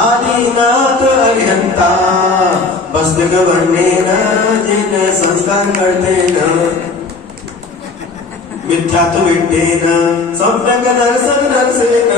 आदिनाथ अरिहंता बस्तक बनने न जिन संस्कार करते न मिथ्या तो विटे न सम्यक दर्शन दर्शे न।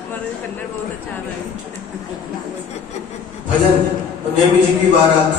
हमारे कन्नड़ बहुत अच्छा आ रहा है। भजन नेमी जी की बारात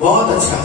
बहुत अच्छा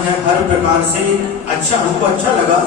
है, हर प्रकार से अच्छा, हमको अच्छा लगा।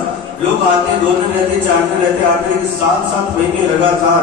लोग आते 2 दिन रहते, 4 दिन रहते, 8 दिन, 7 महीने लगातार।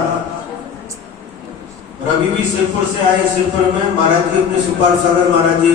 रवि भी सिरपुर से आए, सिरपुर में महाराज जी अपने सुपाल सागर महाराज जी,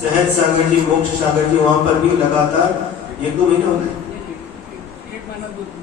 सहज सागर जी, मोक्ष सागर जी, वहां पर भी लगातार 1-2 महीने हो गए,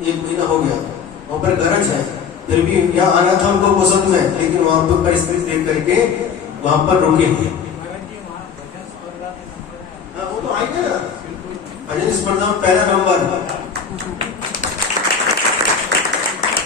1 महीना हो गया। वहां पर गरज है, फिर भी यहाँ आना था हमको पसंद में, लेकिन वहां पर परिस्थिति देख करके वहां पर रुके। वो तो आएंगे ना, भजन स्पर्धा में पहला नंबर।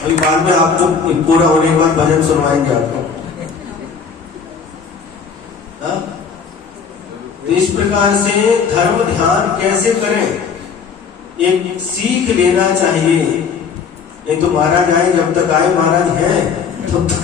अभी बाद में आपको पूरा होने के बाद भजन सुनवाएंगे आपको। तो इस प्रकार से धर्म ध्यान कैसे करें, एक सीख लेना चाहिए। नहीं तो महाराज आए, जब तक आए महाराज हैं तब तक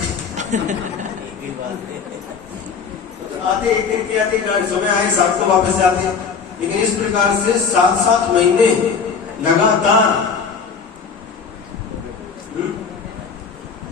आते, एक दिन के आते, सुबह आए, शाम को वापस आते। लेकिन इस प्रकार से 7 महीने लगातार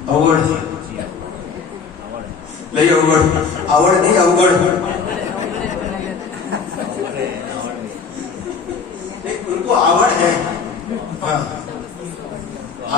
अवगढ़ नहीं, अवगढ़ नहीं, अवगढ़ नहीं, उनको आवड़ है। हाँ,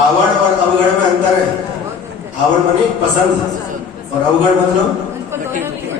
आवड़ और अवगढ़ में अंतर है। आवड़ माने पसंद और अवगढ़ मतलब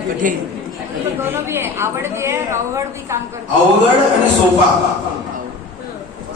कठिन। दोनों भी है, आवड़ भी है और अवगढ़ भी काम करते हैं। अवगढ़ आणि सोपा,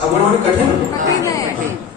अवगढ़ माने कठिन। कठिन है।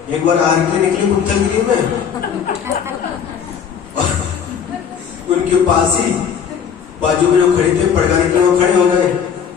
एक बार आर के निकली कुंथलगिरी में, उनके पास ही बाजू में जो खड़े थे पड़गाने के, वो खड़े हो गए।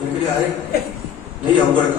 उनके लिए आए, नहीं अवगढ़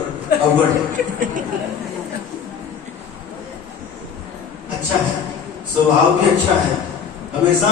अच्छा है, स्वभाव भी अच्छा है, हमेशा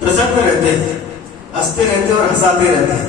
प्रसन्न रहते हैं, हंसते रहते और हंसाते रहते हैं,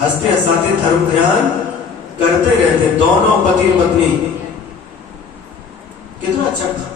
हंसते हंसाते धर्म ध्यान करते रहते, दोनों पति पत्नी। कितना अच्छा था।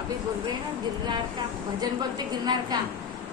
अभी बोल रहे हैं ना गिरनार का भजन बोलते, गिरनार का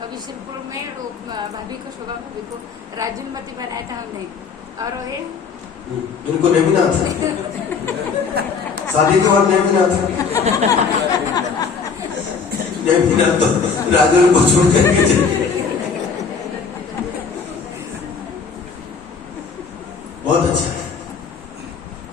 अभी सिरपुर में भाभी को, शोभा भाभी को राजनमती बनाया था हमने, और ये इनको नेमिनाथ शादी के बाद नेमिनाथ तो राजन को छोड़ करके बहुत अच्छा है।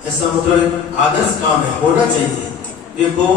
ऐसा मतलब आदर्श काम है, होना चाहिए। देखो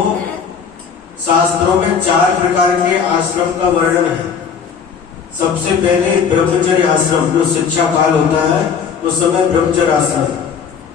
शास्त्रों में 4 प्रकार के आश्रम का वर्णन है। सबसे पहले ब्रह्मचर्य आश्रम, जो शिक्षा काल होता है उस समय ब्रह्मचर्य आश्रम।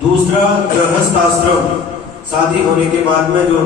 दूसरा गृहस्थ आश्रम, शादी होने के बाद में जो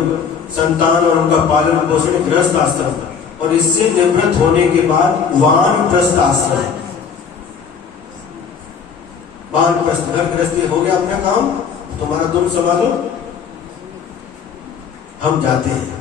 संतान और उनका पालन पोषण, गृहस्थ आश्रम। और इससे निवृत्त होने के बाद वानप्रस्थ आश्रम। वानप्रस्थ, घर गृहस्थी हो गया अपना काम, तुम्हारा तुम संभालो, हम जाते हैं।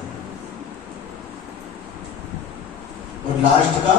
और लास्ट का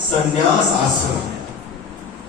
संन्यास आश्रम,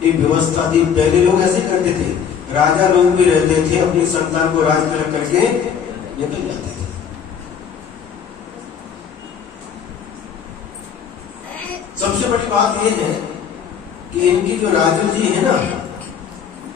ये व्यवस्था थी। पहले लोग ऐसे करते थे, राजा लोग भी रहते थे, अपनी संतान को राज तिलक करके निकल जाते थे। सबसे बड़ी बात यह है कि इनकी जो राजू जी है ना,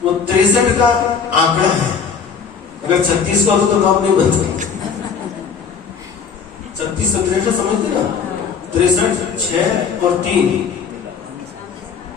वो 63 का आंकड़ा है। अगर 36 का हो तो काम नहीं बनता। 36 63 समझते ना, 63 6 और 3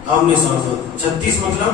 आमने सामने, 36 मतलब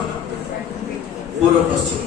पूर्व पश्चिम।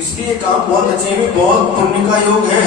इसलिए काम बहुत अच्छे में, बहुत पुण्य का योग है।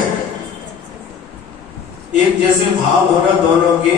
एक जैसे भाव होना दोनों के,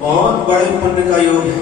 बहुत बड़े पुण्य का योग है।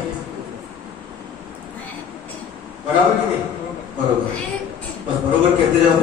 बराबर कि नहीं? बरोबर, बस बरोबर कहते जाओ।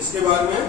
इसके बाद में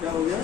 क्या हो गया?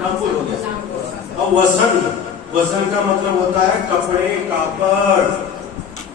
रामपुर हो गया। अब वसन, वसन का मतलब होता है कपड़े, कापड़,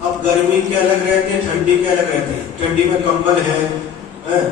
अब गर्मी के अलग रहते हैं, ठंडी के अलग रहते हैं। ठंडी में कंबल है,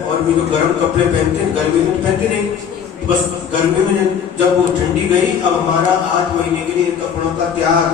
और भी तो गर्म कपड़े पहनते हैं, गर्मी में पहनते नहीं। बस गर्मी में जब वो ठंडी गई, अब हमारा 8 महीने के लिए कपड़ों का त्याग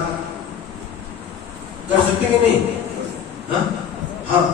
कर सकते कि नहीं? हाँ।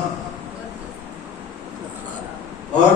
और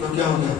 तो क्या हो गया?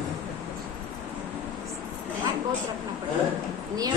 ध्यान बहुत रखना पड़ता है, नियम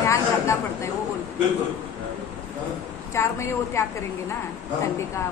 ध्यान रखना पड़ता है, वो बोल। बिल्कुल। 4 महीने वो त्याग करेंगे ना, ठंडी का,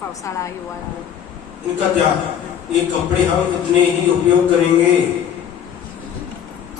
पावसाळा, हिवाळा, इनका त्याग। ये कपड़े हम इतने ही उपयोग करेंगे,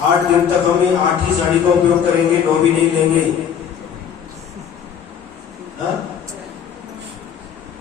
8 दिन तक हम 8 ही साड़ी का उपयोग करेंगे, 9 भी नहीं लेंगे।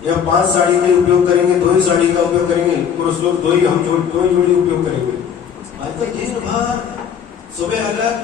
या 5 साड़ी का उपयोग करेंगे, 2 ही साड़ी का उपयोग करेंगे। पुरुष लोग 2 ही, हम 2 ही जोड़ी उपयोग करेंगे। आजकल दिन भर सुबह अलग,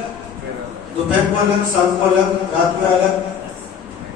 दोपहर को अलग, शाम को अलग, रात में अलग,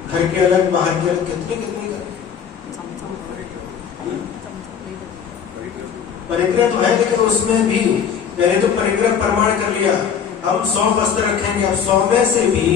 घर के अलग, बाहर के अलग, कितनी परिग्रह तो है, लेकिन उसमें भी पहले तो परिग्रह प्रमाण कर लिया। हम 100 वस्त्र रखेंगे, अब 100 में से भी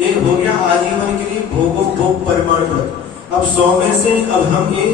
एक हो गया आजीवन के लिए भोग प्रमाण व्रत। अब 100 में से अब हम ये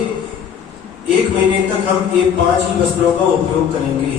1 महीने तक हम ये 5 ही वस्त्रों का उपयोग करेंगे।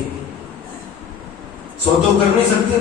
100 तो कर नहीं सकते,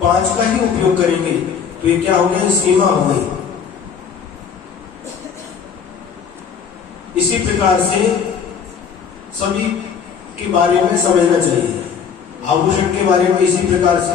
5 का ही उपयोग करेंगे। तो ये क्या हो गया? सीमा हो गई। इसी प्रकार से सभी के बारे में समझना चाहिए। आभूषण के बारे में इसी प्रकार से,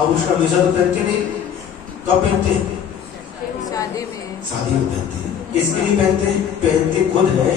आभूषण हमेशा तो पहनते नहीं, कब पहनते हैं? शादी में। शादी में पहनते हैं। किसके लिए पहनते हैं? पहनते खुद हैं।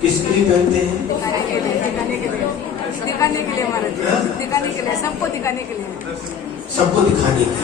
किसके लिए पहनते हैं? दिखाने के लिए महाराज, दिखाने के लिए, सबको दिखाने के लिए, सबको दिखाने के लिए।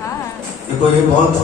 हाँ। देखो ये बहुत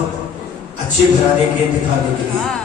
अच्छे घराने के दिखाने के लिए। हाँ।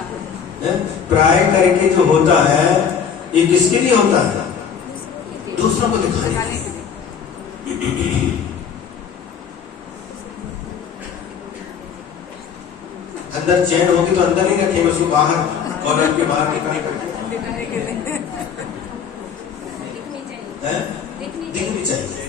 प्राय करके जो होता है ये किसके लिए होता है? दूसरों को दिखाने के लिए। अंदर चैन होगी तो अंदर नहीं रखेंगे, उसको बाहर, कॉलर के बाहर दिखाने के लिए। दिखनी चाहिए।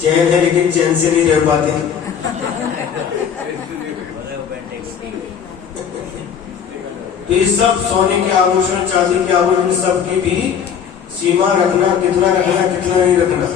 चैन है लेकिन चैन से नहीं रह पाते। तो ये सब सोने के आभूषण, चांदी के आभूषण, सबकी भी सीमा रखना, कितना रखना, कितना नहीं रखना।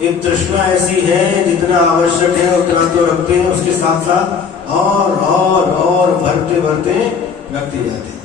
एक तृष्णा ऐसी है, जितना आवश्यक है उतना तो रखते हैं, उसके साथ साथ और भरते भरते रखते जाते हैं।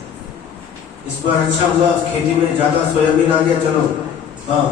इस बार अच्छा हुआ, खेती में ज्यादा सोयाबीन आ गया, चलो हाँ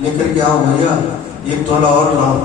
लेकर के आओ भैया, 1 तोला और लाओ,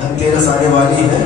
धनतेरस आने वाली है,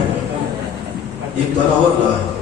1 तोला और लाओ।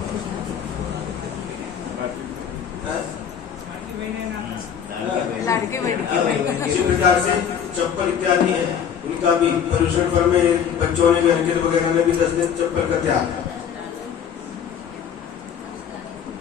इसी प्रकार से चप्पल इत्यादि है, उनका भी पर्यूषण पर में बच्चों ने भी, अंकित वगैरह ने भी 10 दिन चप्पल का त्याग।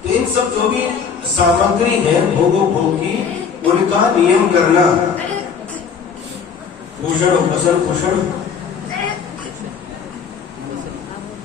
तो इन सब जो भी सामग्री है भोग की, उनका नियम करना। भूषण भूषण भूषण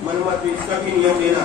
मन मत, इसका भी नियम लेना।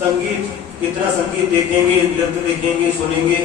संगीत, कितना संगीत देखेंगे, नृत्य देखेंगे, सुनेंगे,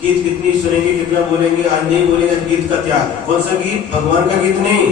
गीत कितनी सुनेंगे, कितना बोलेंगे, आज नहीं बोलेगा, गीत का त्याग। कौन सा गीत? भगवान का गीत नहीं,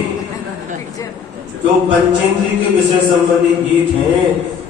जो पंचेंद्रिय के विषय संबंधी गीत हैं,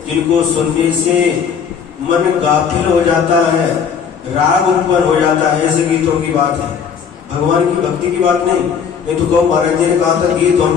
जिनको सुनने से मन गाफिल हो जाता है, राग उत्पन्न हो जाता है, ऐसे गीतों की बात है, भगवान की भक्ति की बात नहीं। नहीं तो कहो महाराज जी ने कहा था गीत हम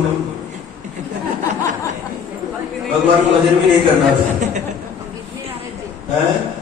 भगवान को भजन भी नहीं करना था।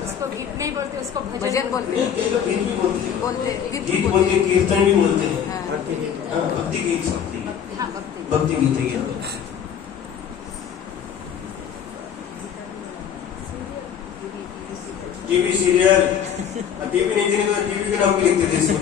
उसको गीत नहीं बोलते, उसको भजन बोलते हैं, गीत भी बोलते हैं, गीत बोलते हैं, कीर्तन भी बोलते हैं, हाँ। भक्ति गीत, हाँ, भक्ति गीत है। टीवी सीरियल, टीवी नहीं थी तो टीवी के नाम भी लिखते थे इसमें।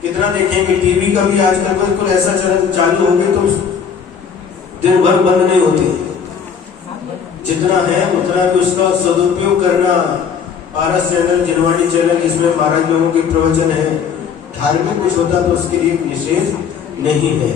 कितना देखेंगे टीवी का भी आजकल बिल्कुल ऐसा चलन चालू हो गया तो दिन भर बंद नहीं होते। जितना है उतना भी उसका सदुपयोग करना। पारस चैनल, जिनवाणी चैनल, इसमें महाराज लोगों के प्रवचन है, धार्मिक कुछ होता तो उसके लिए निषेध नहीं है,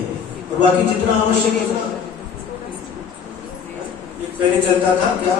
और बाकी जितना आवश्यक है उतना। पहले चलता था क्या,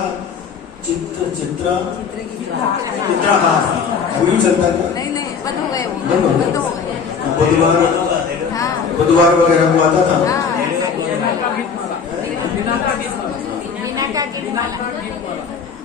चित्रहार, अभी भी चलता था, नहीं बंद हो गए, बंद हो गए। बंद हो गए। बुधवार, हाँ बुधवार वगैरह को आता था। हाँ, मीना का गीत माला मीना का गीत माला मीना का गीत माला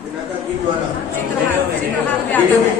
बिना का गीत वाला चित्रहार भी आता है।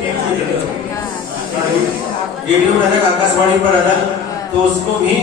रेडियो में अलग आकाशवाणी पर अलग, तो उसको भी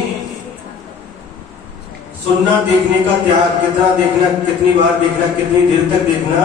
सुनना देखने का त्याग, कितना देखना, कितनी बार देखना, कितनी देर तक देखना,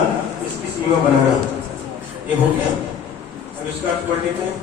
इसकी सीमा बनाना, ये हो गया। अब इसका अर्थ पढ़ लेते हैं।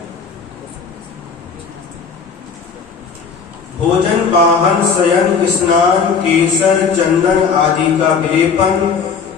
भोजन, वाहन, शयन, स्नान, केसर, चंदन आदि का विलेपन,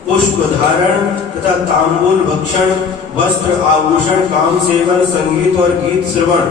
पुष्प धारण तथा तांबूल भक्षण, वस्त्र आभूषण, काम सेवन, संगीत और गीत श्रवण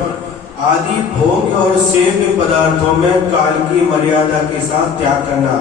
आदि भोग और सेव्य पदार्थों में काल की मर्यादा के साथ त्याग करना।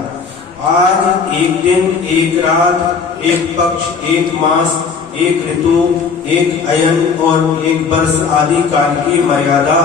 आज एक दिन, एक रात, एक पक्ष, एक मास, एक ऋतु, एक अयन और एक वर्ष आदि काल की मर्यादा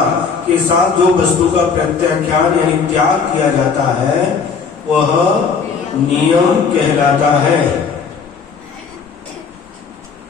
के साथ जो वस्तु का प्रत्याख्यान यानी त्याग किया जाता है वह नियम कहलाता है।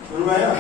समझ में आया?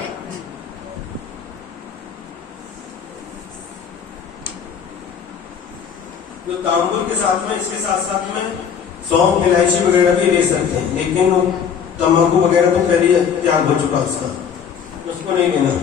तो तांबुल के साथ में, इसके साथ साथ में सौंफ, इलायची वगैरह भी ले सकते हैं, लेकिन तंबाकू वगैरह तो पहले ही त्याग हो चुका उसका, उसको नहीं लेना।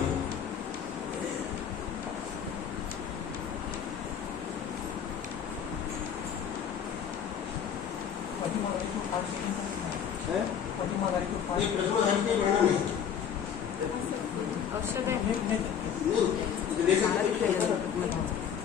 औषध है।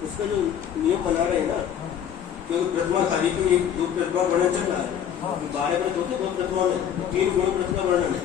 उसका जो नियम बना रहे हैं ना, क्योंकि प्रतिमा खाली की एक दो प्रतिमा वर्णन चल रहा है, 12 में होते 2 प्रतिमा में 3 गुण प्रतिमा वर्णन है।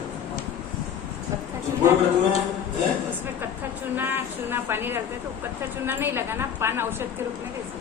गुण प्रतिमा है, उसमें कत्था चूना पानी डालते हैं, तो कत्था चूना नहीं लगाना, पान औषध के रूप में कैसे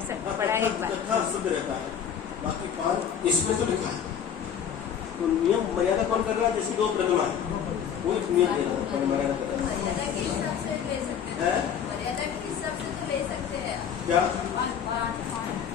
ऐसा पढ़ा है एक बार। कत्था शुद्ध रहता है, बाकी पान इसमें तो लिखा है। तो नियम मर्यादा कौन कर रहा है? जैसे 2 प्रतिमा है, वो एक नियम दे रहा है, मर्यादा कर रहा है। क्या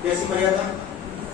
कैसी मर्यादा?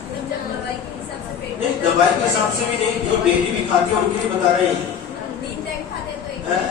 नहीं, दवाई के हिसाब से भी नहीं, जो डेली भी खाते हैं उनके लिए बता रहे हैं। 3 टाइम खाते हैं तो एक हैं?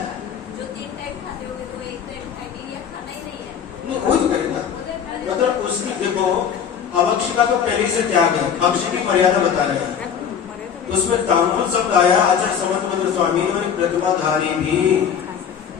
जो 3 टाइम खाते होंगे तो एक टाइम खाएंगे या खाना ही नहीं है। नहीं, वो ही करेगा। मतलब उसकी देखो, अभक्ष का तो पहले से त्याग है, भक्ष की मर्यादा बता रहे हैं। तो उसमें तांबुल शब्द आया, आचार्य समर्थ स्वामी और प्रतिमाधारी भी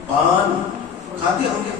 पान खाते होंगे,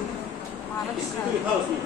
इसलिए तो लिखा उसमें।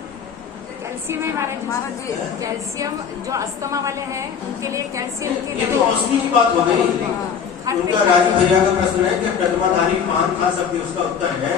कैल्शियम है महाराज जी, कैल्शियम जो अस्थमा वाले हैं उनके लिए कैल्शियम के ये तो औषधि की बात हो गई। खाते उनका राजू भैया का प्रश्न है कि प्रतिमाधारी पान खा सकते, उसका उत्तर है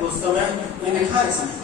उस समय ये लिखा है इसमें।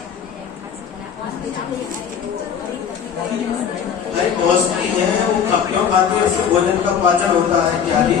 भाई औषधि है, वो क्यों खाते हैं? उससे भोजन का पाचन होता है इत्यादि,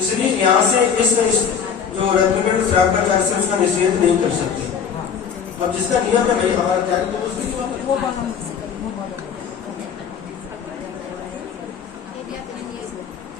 इसलिए यहाँ से इस जो रत्नगढ़ श्रावकाचार्य से उसका निषेध नहीं कर सकते। अब जिसका नियम है भाई हमारा त्याग, तो उसकी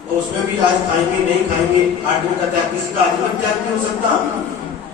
और उसमें भी आज खाएंगे नहीं खाएंगे, 8 दिन का त्याग, किसी का आजीवन त्याग नहीं हो सकता।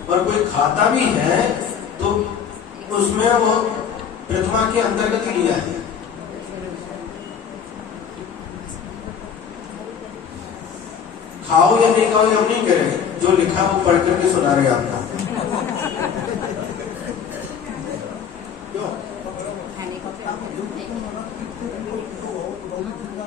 और कोई खाता भी है तो उसमें वो प्रतिमा के अंतर्गत ही लिया है। खाओ या नहीं खाओ ये हम नहीं कह रहे, जो लिखा वो पढ़ करके सुना रहे आपको।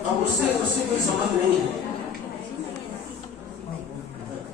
अब उससे कोई संबंध नहीं है।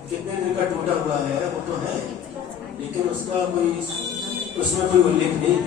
कितने दिन का टूटा हुआ है वो तो है, लेकिन उसका कोई उसमें कोई उल्लेख नहीं है।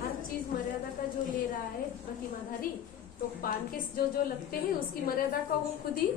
हर चीज मर्यादा का जो ले रहा है प्रतिमाधारी, तो पान के जो लगते हैं उसकी मर्यादा का वो खुद ही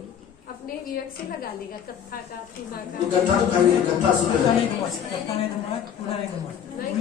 अपने विवेक से लगा लेगा। कत्था का, चूना का, कत्था तो खाएंगे, कत्था शुद्ध है। नहीं,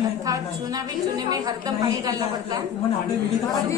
कत्था चूना भी, चूने में हरदम पानी डालना पड़ता है,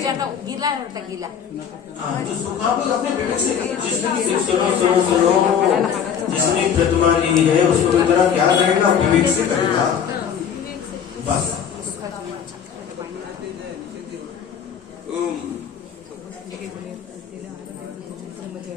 ज्यादा गीला होता है, गीला। हाँ, जो सुखा वो अपने विवेक से, सुनो जिसने प्रतिमा ली है उसको इतना क्या करेगा, विवेक से करेगा बस।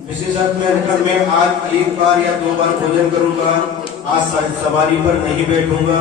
विशेषज्ञ मैं आज 1 बार या 2 बार भोजन करूंगा, आज सवारी पर नहीं बैठूंगा,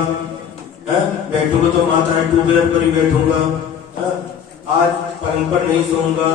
बैठूंगा तो माता 2 व्हीलर पर ही बैठूंगा, आज पलंग पर नहीं सोऊंगा,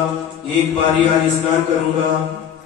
1 बार ही आज स्नान करूंगा,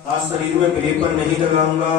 आज शरीर में ग्लेपन नहीं लगाऊंगा,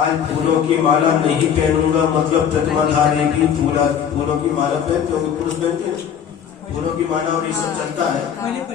आज फूलों की माला नहीं पहनूंगा, मतलब प्रतिमा धारेगी फूलों की माला पहन, क्योंकि पुरुष पहनते हैं फूलों की माला और ये सब चलता है।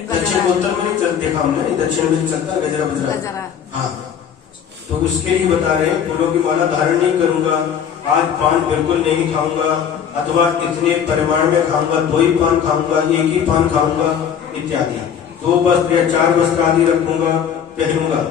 दक्षिण उत्तर में नहीं चल देखा हमने, दक्षिण में चलता है गजरा बजरा। हाँ, तो उसके लिए बता रहे हैं फूलों की माला धारण नहीं करूंगा, आज पान बिल्कुल नहीं खाऊंगा, अथवा इतने परिमाण में खाऊंगा, 2 ही पान खाऊंगा, 1 ही पान खाऊंगा इत्यादि। 2 वस्त्र या 4 वस्त्र आदि रखूंगा, पहनूंगा,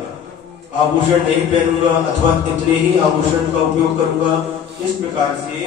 आभूषण नहीं पहनूंगा, अथवा इतने ही आभूषण का उपयोग करूंगा। इस प्रकार से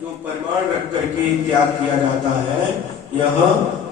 जो परिमाण रख करके त्याग किया जाता है, यह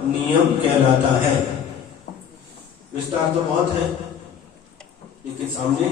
नियम कहलाता है। विस्तार तो बहुत है, लेकिन सामने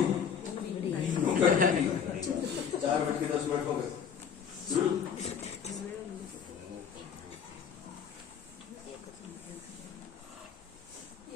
4:10 हो गए।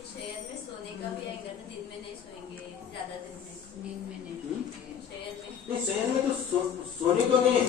शहर में सोने का भी आएगा ना, दिन में नहीं सोएंगे, ज्यादा दिन में नहीं सोएंगे नहीं, शहर में तो सोने को नहीं,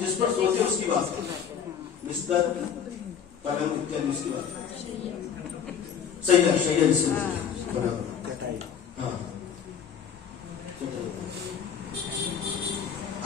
जिस पर सोते उसकी बात, बिस्तर पलंग इत्यादि उसकी बात। सही है जिससे हाँ।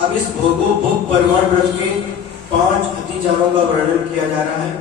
अब इस भोग परिमाण व्रत के 5 अतिचारों का वर्णन किया जा रहा है।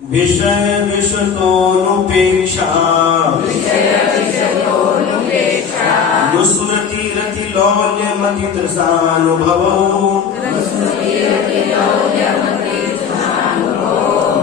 विषय विषतोनुपेक्षा नुस्मृति रति लौल्य मति तृषानुभवौ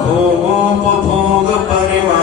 भोगोपभोग परिमा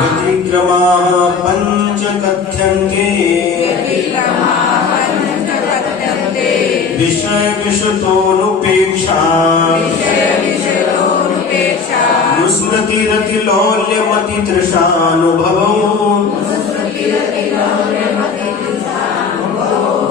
व्यतिक्रमाः पंच कथ्यन्ते विषय विषतोनुपेक्षा नुस्मृति रति लौल्य मति तृषानुभवौ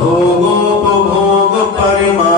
भोगोपभोग परिमा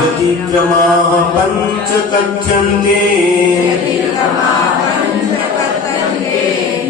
व्यतिक्रमाः पंच कथ्यन्ते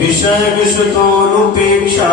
विषय विषतोनुपेक्षा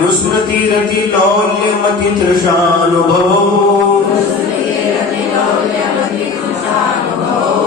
नुस्मृति रति लौल्य मति तृषानुभवौ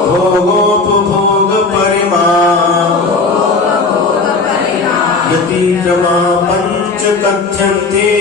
भोगोपभोग परिमा व्यतिक्रमा पंच कथ्यन्ते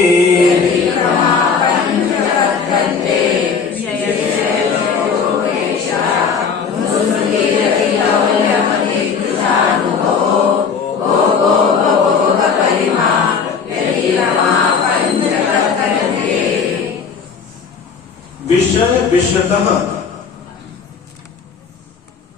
विषय विषतः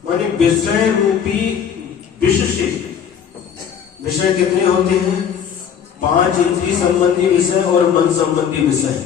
माने विषय रूपी विष से। विषय कितने होते हैं? 5 इंद्रिय संबंधी विषय और मन संबंधी विषय।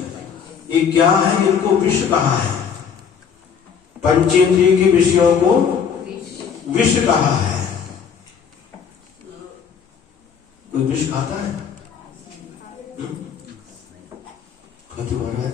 ये क्या है? इनको विष कहा है। पंचेंद्रिय के विषयों को विष कहा है। कोई विष खाता है? खाती मारा है?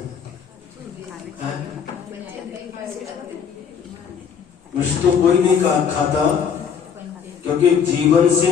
विष तो कोई नहीं खाता, क्योंकि जीवन से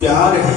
प्यार है,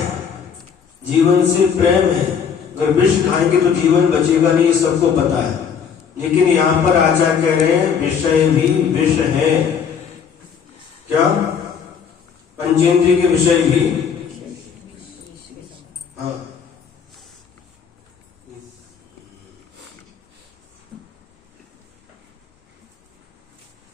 जीवन से प्रेम है। अगर विष खाएंगे तो जीवन बचेगा नहीं, सबको पता है। लेकिन यहाँ पर आचार्य कह रहे हैं विषय भी विष है। क्या? पंचेंद्रिय के विषय भी। हाँ,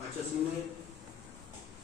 अच्छा, इसमें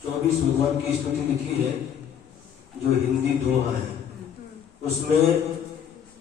24 भगवान की स्तुति लिखी है, जो हिंदी दोहा है। उसमें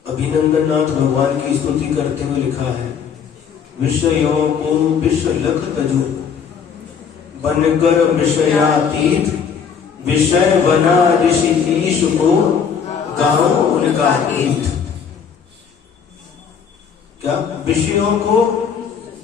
अभिनंदननाथ भगवान की स्तुति करते हुए लिखा है, विषयों को विष लख तजु बनकर विषयातीत, विषय बना ऋषि ईश को गाओ उनका गीत। क्या? विषयों को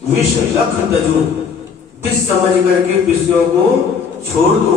विष लख तजु, विष समझ करके विषयों को छोड़ दो,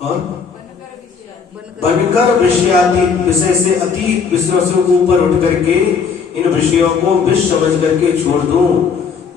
और बनकर विषयातीत, विषय से अतीत, विषयों से ऊपर उठ करके इन विषयों को विष समझ करके छोड़ दो।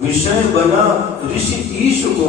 विषय बना ऋषि ईश को।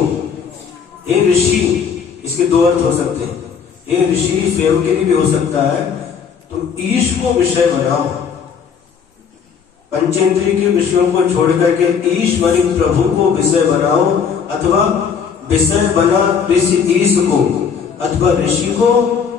हे ऋषि, इसके 2 अर्थ हो सकते हैं। हे ऋषि स्वयं के लिए भी हो सकता है। तो ईश को विषय बनाओ, पंचेंद्रिय के विषयों को छोड़ करके ईश्वरी प्रभु को विषय बनाओ, अथवा विषय बना ऋषि ईश को, अथवा ऋषि को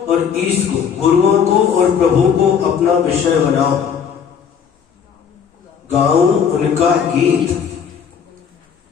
और ईश को, गुरुओं को और प्रभु को अपना विषय बनाओ। गाऊं उनका गीत,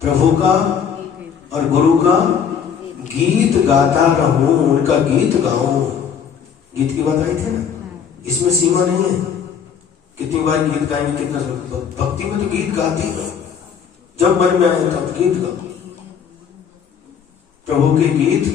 प्रभु का और गुरु का गीत गाता रहूं, उनका गीत गाऊं। गीत की बात आई थी ना, इसमें सीमा नहीं है। कितनी बार गीत गाएंगे, कितना भक्ति में तो गीत गाती है, जब मन में आए तब गीत गाओ। प्रभु के गीत,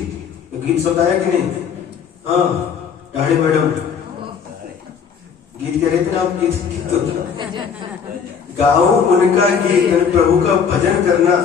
गीत शब्द आया कि नहीं? हाँ डाढ़े मैडम गीत कह रहे थे ना आप, गीत तो गाओ उनका गीत, प्रभु का भजन करना,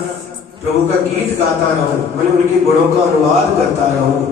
प्रभु का गीत गाता रहूं, मैंने उनके गुणों का अनुवाद करता रहूं।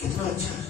कितना अच्छा है।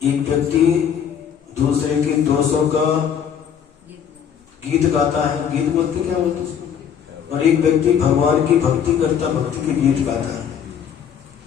एक व्यक्ति दूसरे के दोषों का गीत गाता है, गीत बोलते क्या बोलते हैं, और एक व्यक्ति भगवान की भक्ति करता, भक्ति के गीत गाता है।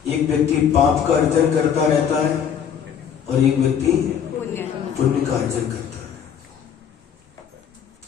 एक व्यक्ति पाप का अर्जन करता रहता है और एक व्यक्ति पुण्य का अर्जन करता है।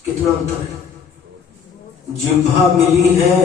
कितना अंतर है। जिह्वा मिली है,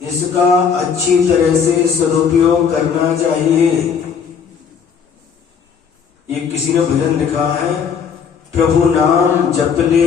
इसका अच्छी तरह से सदुपयोग करना चाहिए। एक किसी ने भजन लिखा है, प्रभु नाम जपले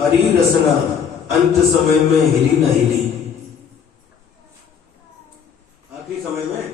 हरि रसना, अंत समय में हिली न हिली। आखिरी समय में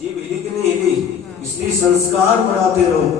जीव हिली कि नहीं हिली, इसलिए संस्कार बनाते रहो।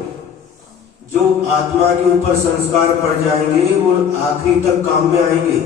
जो आत्मा के ऊपर संस्कार पड़ जाएंगे वो आखिरी तक काम में आएंगे।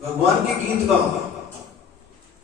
भगवान के गीत गाओ,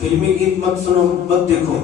फिल्मी गीत मत सुनो, मत देखो।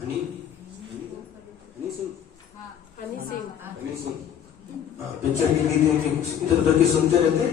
हनी सिंह पिक्चर के गीत इधर उधर के सुनते रहते,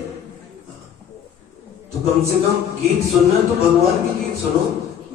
तो कम से कम गीत सुनना तो भगवान के गीत सुनो,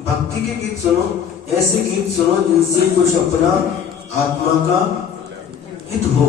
भक्ति के गीत सुनो, ऐसे गीत सुनो जिनसे कुछ अपना आत्मा का हित हो।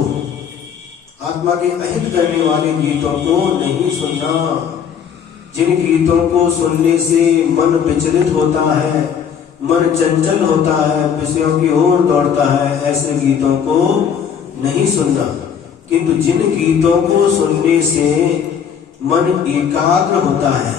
आत्मा के अहित करने वाले गीतों को नहीं सुनना। जिन गीतों को सुनने से मन विचलित होता है, मन चंचल होता है, विषयों की ओर दौड़ता है, ऐसे गीतों को नहीं सुनना। किंतु जिन गीतों को सुनने से मन एकाग्र होता है,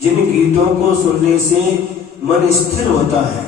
जिन गीतों को सुनने से मन स्थिर होता है,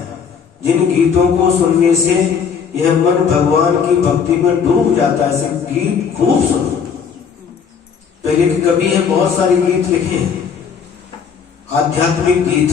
जिन गीतों को सुनने से यह मन भगवान की भक्ति में डूब जाता है, ऐसे गीत खूब सुनो। पहले के कवि है, बहुत सारे गीत लिखे हैं, आध्यात्मिक गीत,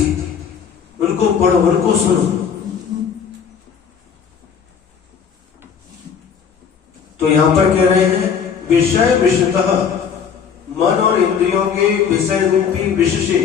उनको पढ़ो, उनको सुनो। तो यहां पर कह रहे हैं, विषय विषयतः, मन और इंद्रियों के विषय रूपी विष से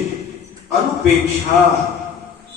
अनुपेक्षा,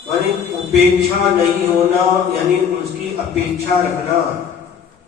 यानी उपेक्षा नहीं होना, यानी उसकी अपेक्षा रखना।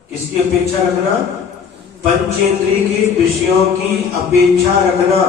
किसकी अपेक्षा रखना? पंचेंद्रिय के विषयों की अपेक्षा रखना।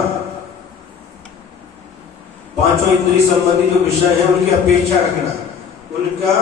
पांचों इंद्रिय संबंधी जो विषय है उनकी अपेक्षा रखना, उनका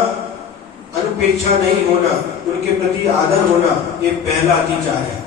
अनुपेक्षा नहीं होना, उनके प्रति आदर होना, ये पहला अतिचार है।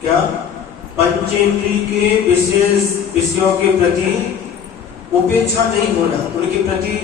क्या? पंचेंद्रिय के विषयों के प्रति उपेक्षा नहीं होना, उनके प्रति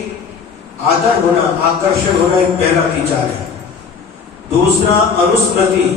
आदर होना, आकर्षण होना, एक पहला अतिचार है। दूसरा, अनुस्मृति,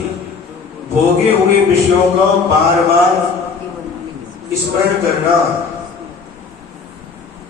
भोगे हुए विषयों का बार बार स्मरण करना।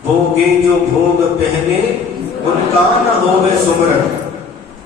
भोगे जो भोग पहले, उनका न होवे सुमरण,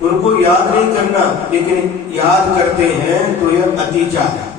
उनको याद नहीं करना, लेकिन याद करते हैं तो यह अतिचार है।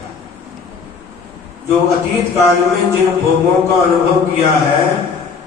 जो अतीत काल में जिन भोगों का अनुभव किया है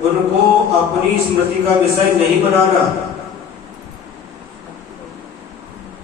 उनको अपनी स्मृति का विषय नहीं बनाना।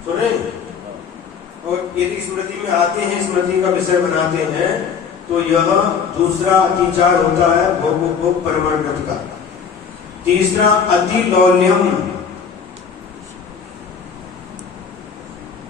सुने? और यदि स्मृति में आते हैं, स्मृति का विषय बनाते हैं, तो यह दूसरा अतिचार होता है भोग परमाणु का। तीसरा, अति लौल्यम,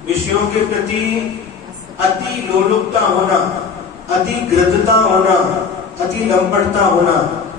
विषयों के प्रति अति लोलुपता होना, अति ग्रद्धता होना, अति लंपटता होना,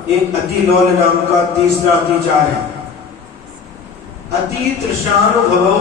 एक अति लौल नाम का तीसरा अतिचार है। अति तृष्णानुभव,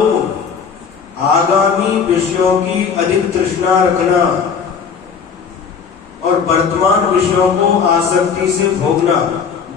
आगामी विषयों की अधिक तृष्णा रखना और वर्तमान विषयों को आसक्ति से भोगना,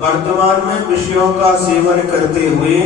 वर्तमान में विषयों का सेवन करते हुए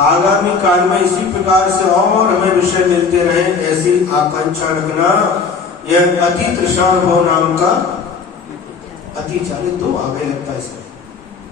आगामी काल में इसी प्रकार से और हमें विषय मिलते रहे, ऐसी आकांक्षा रखना। यह अति तृष्णानुभव नाम का अति चाले दो आगे लगता है इसमें।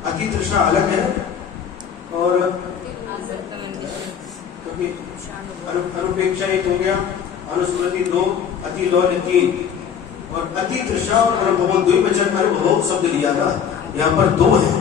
अति तृष्णा अलग है और क्योंकि अनुपेक्षा एक हो गया, अनुस्मृति दो, अति लौल्य तीन, और अति तृष्णा और अनुभव द्विवचन अनुभव शब्द लिया ना, यहाँ पर दो है।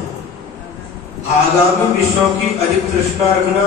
आगामी विषयों की अधिक तृष्णा रखना,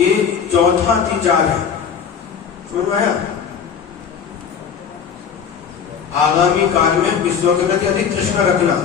ये चौथा अतिचार है। समझ में आया? आगामी काल में विषयों के प्रति अधिक तृष्णा रखना,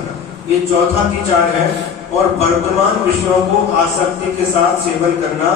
ये चौथा अतिचार है। और वर्तमान विषयों को आसक्ति के साथ सेवन करना,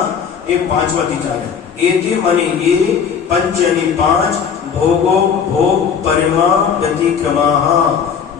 ये पांचवा अतिचार है। एते माने ये पंच यानी पांच, भोगो भोग परिमा व्यतिक्रमाः,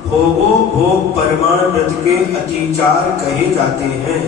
भोगो भोग परिमाण व्रत के अतिचार कहे जाते हैं।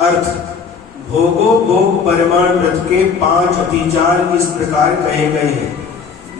अर्थ, भोगो भोग परिमाण व्रत के 5 अतिचार इस प्रकार कहे गए हैं।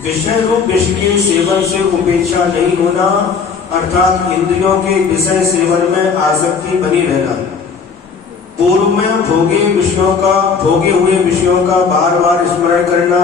विषय रूप विष के सेवन से उपेक्षा नहीं होना, अर्थात इंद्रियों के विषय सेवन में आसक्ति बनी रहना। पूर्व में भोगे हुए विषयों का बार बार स्मरण करना,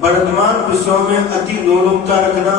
वर्तमान विषयों में अति लोलुपता रखना,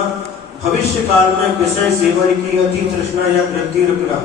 भविष्य काल में विषय सेवन की अति तृष्णा या वृत्ति रखना,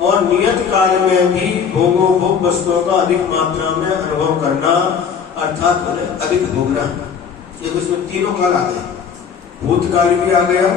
और नियत काल में भी भोग वस्तुओं का अधिक मात्रा में अनुभव करना, अर्थात अधिक भोगना। ये उसमें तीनों काल आ गए, भूतकाल भी आ गया,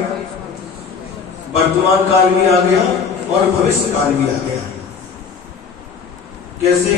वर्तमान काल भी आ गया और भविष्य काल भी आ गया। कैसे?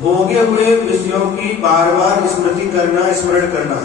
भोगे हुए विषयों की बार बार स्मृति करना, स्मरण करना,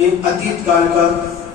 एक अतीत काल का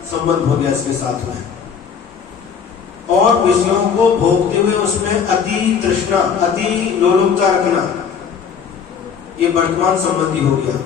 संबंध हो गया इसके साथ में। और विषयों को भोगते हुए उसमें अति तृष्णा, अति लोलुपता रखना, ये वर्तमान संबंधी हो गया।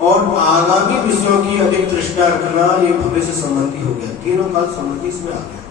और आगामी विषयों की अधिक तृष्णा रखना, ये भविष्य संबंधी हो गया। तीनों काल संबंधी इसमें आ गया।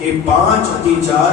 ये 5 अतिचार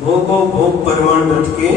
भोगो भोग परिमाण व्रत के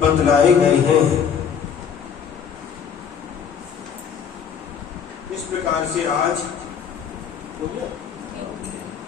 बतलाए गए हैं। इस प्रकार से आज हो गया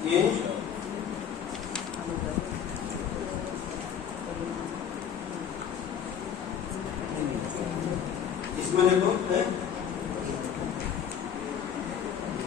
ये इसमें देखो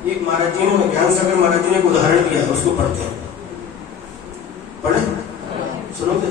एक महाराज जी ने, ज्ञान सागर महाराज जी ने एक उदाहरण दिया है, उसको पढ़ते हैं। पढ़े? सुनोगे?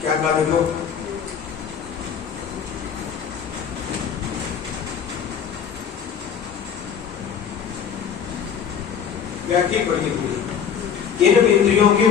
क्या कहा देखो? व्याख्या पढ़िए पूरी। इन इंद्रियों के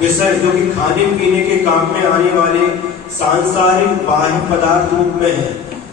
विषय जो कि खाने पीने के काम में आने वाले सांसारिक बाह्य पदार्थ रूप में है,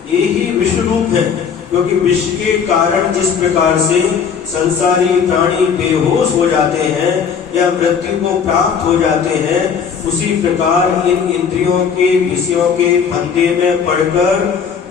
ये ही विश्व रूप है। क्योंकि विष के कारण जिस प्रकार से संसारी प्राणी बेहोश हो जाते हैं या मृत्यु को प्राप्त हो जाते हैं, उसी प्रकार इन इंद्रियों के विषयों के फंदे में पड़कर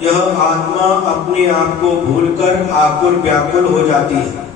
यह आत्मा अपने आप को भूलकर आकुल व्याकुल हो जाती है।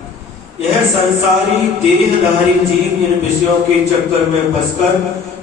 यह संसारी देहधारी जीव इन विषयों के चक्कर में फंसकर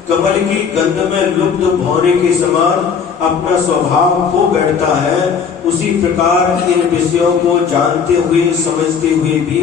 कमल की गंध में लुप्त होने के समान अपना स्वभाव खो बैठता है। उसी प्रकार इन विषयों को जानते हुए समझते हुए भी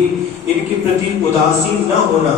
इनके प्रति उदासीन न होना,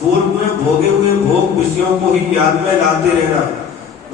पूर्व में भोगे हुए भोग विषयों को ही याद में लाते रहना,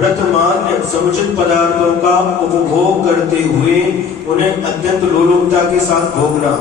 वर्तमान समुचित पदार्थों का उपभोग करते हुए उन्हें अत्यंत लोलुपता के साथ भोगना,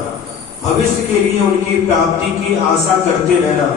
भविष्य के लिए उनकी प्राप्ति की आशा करते रहना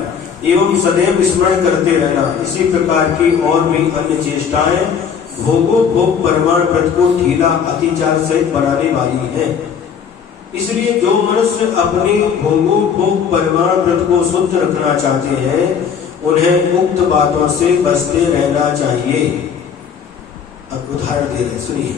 एवं सदैव स्मरण करते रहना, इसी प्रकार की और भी अन्य चेष्टाएं भोगो भोग परिमाण व्रत को ढीला अतिचार सहित बनाने वाली है। इसलिए जो मनुष्य अपने भोगो भोग परिमाण व्रत को शुद्ध रखना चाहते हैं, उन्हें उक्त बातों से बचते रहना चाहिए। अब उदाहरण दे रहे, सुनिए।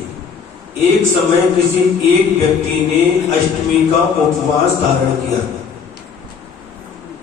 एक समय किसी एक व्यक्ति ने अष्टमी का उपवास धारण किया।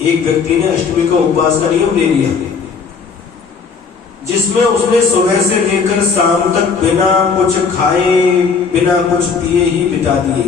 एक व्यक्ति ने अष्टमी का उपवास का नियम ले लिया, जिसमें उसने सुबह से लेकर शाम तक बिना कुछ खाए बिना कुछ पिए ही बिता दिए।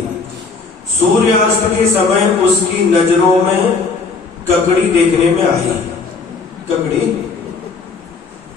सूर्यास्त के समय उसकी नजरों में ककड़ी देखने में आई। ककड़ी,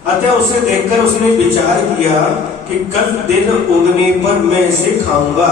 अतः उसे देखकर उसने विचार किया कि कल दिन उगने पर मैं इसे खाऊंगा।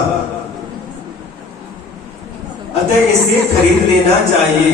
अतः इसे खरीद लेना चाहिए।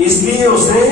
इसलिए उसने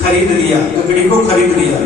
खरीद लिया, ककड़ी को खरीद लिया।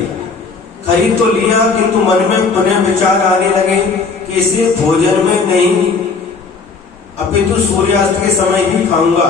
खरीद तो लिया, किंतु मन में पुनः विचार आने लगे कि इसे भोजन में नहीं अपितु सूर्यास्त के समय ही खाऊंगा।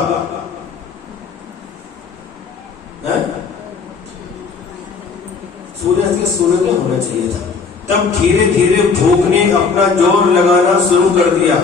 सूर्यास्त के सूर्य में होना चाहिए था। तब धीरे धीरे भूख ने अपना जोर लगाना शुरू कर दिया,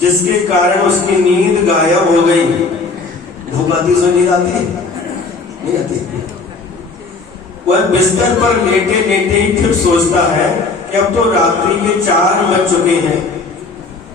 जिसके कारण उसकी नींद गायब हो गई। भूख आती सो नींद आती नहीं आती। वह बिस्तर पर लेटे लेटे ही फिर सोचता है कि अब तो रात्रि के 4 बज चुके हैं,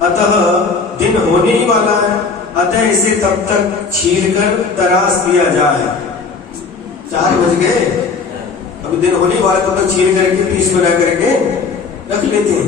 अतः दिन होने ही वाला है। अतः इसे तब तक छील कर तराश दिया जाए। 4 बज गए, अब दिन होने वाला, तब तक छील करके पीस बना करके रख लेते हैं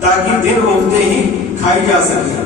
ताकि दिन उगते ही खाई जा सके।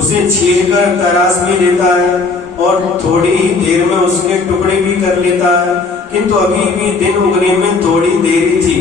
उसे छील कर तराश भी लेता है और थोड़ी ही देर में उसके टुकड़े भी कर लेता है, किंतु अभी भी दिन उगने में थोड़ी देरी थी।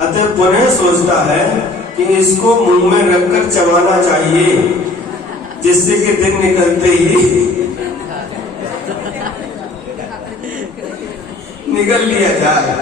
अतः पुनः सोचता है कि इसको मुंह में रखकर चबाना चाहिए, जिससे कि दिन निकलते ही निकल लिया जाए।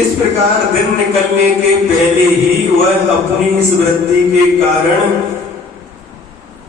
इस प्रकार दिन निकलने के पहले ही वह अपनी इस वृत्ति के कारण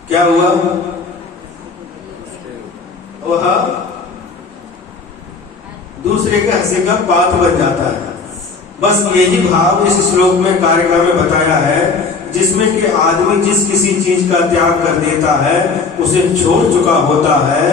क्या हुआ, वह दूसरे के हंसी का पात्र बन जाता है। बस यही भाव इस श्लोक में कार्यक्रम में बताया है, जिसमें कि आदमी जिस किसी चीज का त्याग कर देता है उसे छोड़ चुका होता है,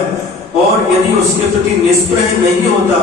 और यदि उसके प्रति निष्प्रह नहीं होता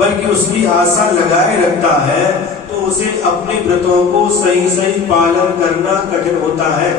बल्कि उसकी आशा लगाए रखता है, तो उसे अपने व्रतों को सही सही पालन करना कठिन होता है।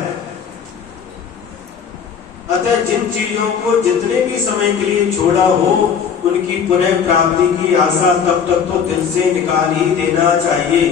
अतः जिन चीजों को जितने भी समय के लिए छोड़ा हो, उनकी पुनः प्राप्ति की आशा तब तक तो दिल से निकाल ही देना चाहिए,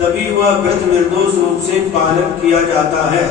तभी वह व्रत निर्दोष रूप से पालन किया जाता है।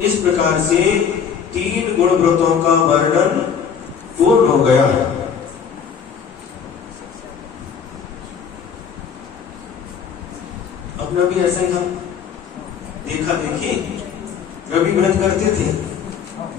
इस प्रकार से 3 गुण व्रतों का वर्णन पूर्ण हो गया। अपना भी ऐसा ही था, देखा देखी रवि व्रत करते थे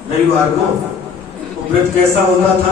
रविवार को। वो व्रत कैसा होता था,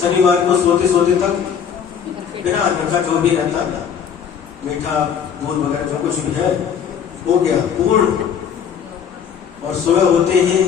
शनिवार को सोते सोते तक बिना अन्न का जो भी रहता था, मीठा दूध वगैरह जो कुछ भी है हो गया पूर्ण, और सुबह होते ही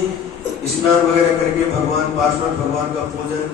स्नान वगैरह करके भगवान पार्षद भगवान का भोजन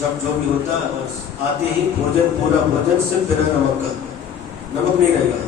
जब जो भी होता है, और आते ही भोजन, पूरा भोजन सिर्फ बिना नमक का, नमक नहीं रहेगा,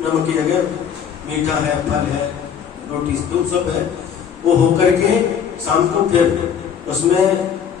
नमक की जगह मीठा है, फल है, रोटी दूध सब है, वो होकर के शाम को फिर उसमें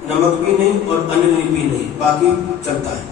नमक भी नहीं और अन्न भी नहीं, बाकी चलता है।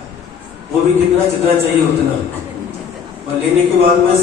वो भी कितना जितना चाहिए उतना, और लेने के बाद में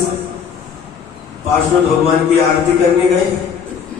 पार्षद भगवान की आरती करने गए,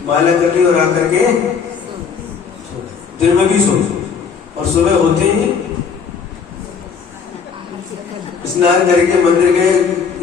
माला कर ली और आकर के दिन में भी सो, और सुबह होते ही स्नान करके मंदिर गए,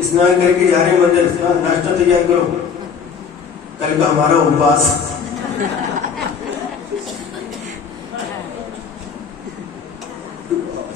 स्नान करके जा रहे मंदिर, नाश्ता तैयार करो, कल का हमारा उपवास।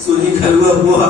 सूजी का हलवा हुआ,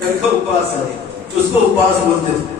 कल का उपवास है, उसको उपवास बोलते थे।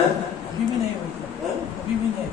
अभी भी नहीं हुई, अभी भी नहीं,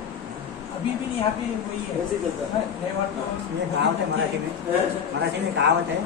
अभी भी नहीं, यहाँ पे वही है। ये कहावत है मराठी में कहावत है,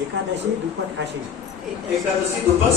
एकादशी दुप्पट खाशी। एकादशी दुप्पट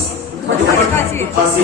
खासी,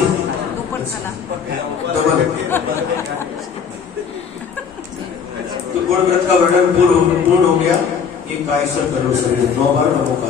तो गुण व्रत का वर्णन पूर्ण हो गया। एक कायसर करो सर 9 बार नमो का।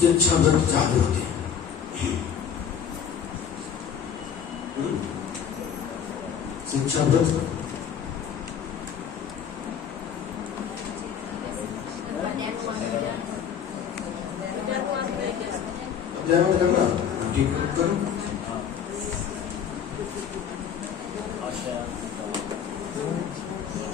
शिक्षा व्रत चालू होते हैं। शिक्षा व्रत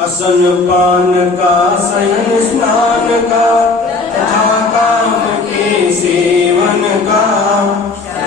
असन पान का शयन स्नान का तथा काम के सेवन का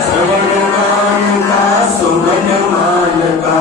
श्रवण गान का सुमन मान का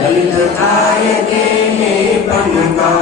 ललित काय के लेपन का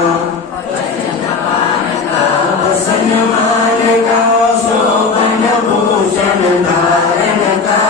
असन मान का शोभन भूषण धारण का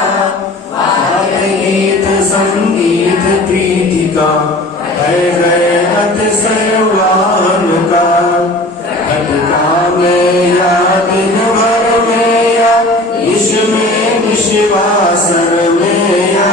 गीत संगीत प्रीति का सर्वान का घटका में या दिन भर में या इसमें विश्वासर में या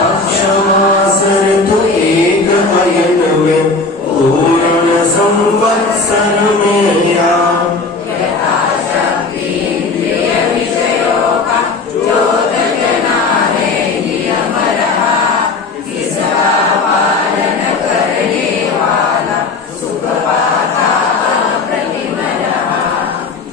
अक्षमासर तो एक अयन में पूर्ण संवत्सर में या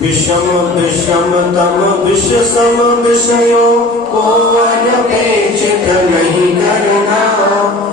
विषम विषम तम विष सम विषयों को अनपेक्षित नहीं करना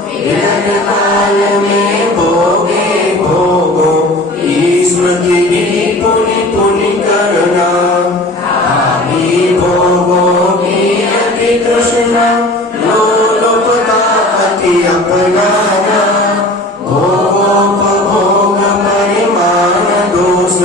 विगत काल में भोगे भोगो की स्मृति भी पुनि पुनि करना हानि भोगो की अति तृष्णा लोलुपता अति अपनाना भोगोपभोग परिमाण दोष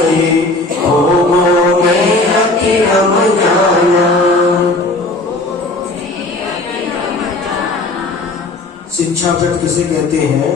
शिक्षाव्रत किसे कहते हैं?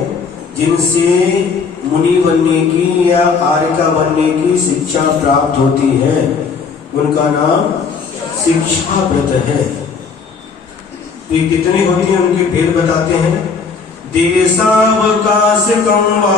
जिनसे मुनि बनने की या आर्यका बनने की शिक्षा प्राप्त होती है, उनका नाम शिक्षाव्रत है। तो ये कितनी होती है उनके भेद बताते हैं। देशावकाशकं वा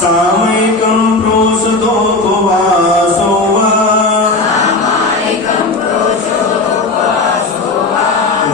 सामयिकं प्रोषदोपवासो वा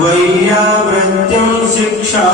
वैयावृत्त्यं शिक्षा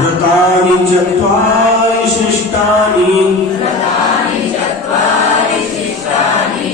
व्रतानि चत्वारि शिष्टानि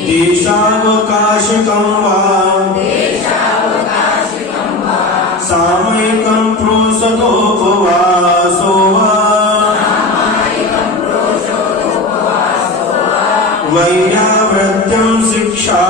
देशावकाशकं वा सामयिकं प्रोषदोपवासो वा वैयावृत्त्यं शिक्षा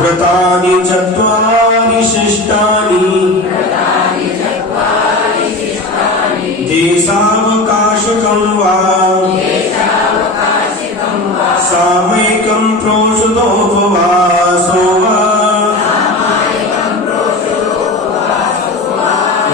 व्रतानि चत्वारि शिष्टानि देशावकाशकं वा सामयिकं प्रोषदोपवासो वा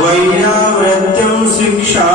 वैयावृत्त्यं शिक्षा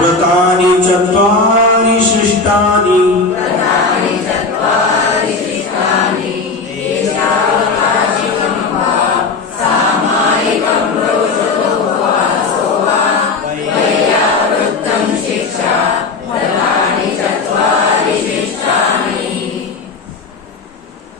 व्रतानि चत्वारि शिष्टानि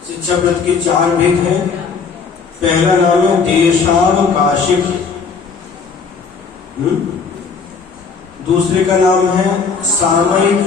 शिक्षाव्रत के 4 भेद हैं। पहला नाम है देशावकाशिक, दूसरे का नाम है सामयिक,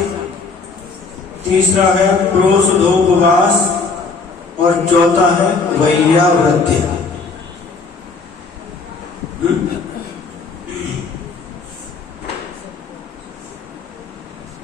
तीसरा है प्रोषदोपवास और चौथा है वैयावृत्य।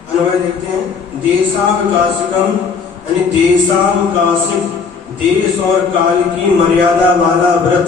अन्वय देखते हैं। देशावकाशिकम यानी देशावकाशिक, देश और काल की मर्यादा वाला व्रत।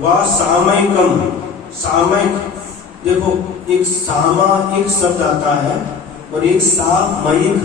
व सामयिकम, सामयिक, देखो एक सामयिक शब्द आता है और एक सामयिक।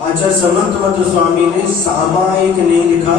आचार्य समर्थवत स्वामी ने सामयिक नहीं लिखा,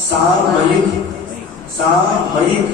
सामयिक, सामयिक,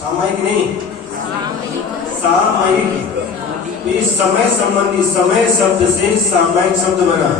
सामयिक नहीं, सामयिक। इस समय संबंधी, समय शब्द से सामयिक शब्द बना।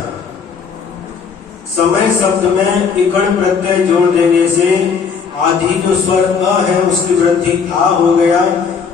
समय शब्द में इकड़ प्रत्यय जोड़ देने से आदि जो स्वर अ है उसकी वृद्धि आ हो गया,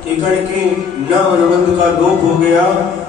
इकड़ के न अनुबंध का लोप हो गया,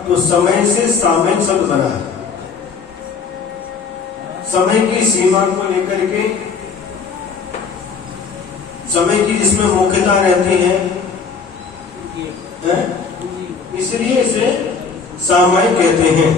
तो समय से सामयिक शब्द बना। समय की सीमा को लेकर के, समय की जिसमें मुख्यता रहती है, है, इसलिए इसे सामायिक कहते हैं।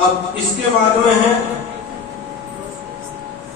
अब इसके बाद में है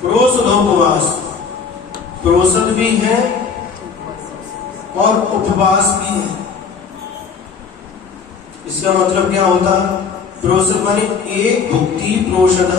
प्रोषधोपवास। प्रोषध भी है और उपवास भी है। इसका मतलब क्या होता? प्रोषध माने एक भुक्ति प्रोषध,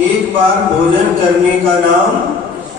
एक बार भोजन करने का नाम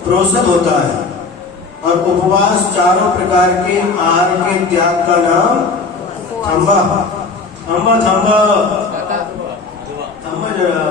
प्रोषध होता है। और उपवास चारों प्रकार के आहार के त्याग का नाम थंबा। थंबा थंबा थंबा जरा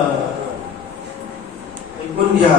गुंजा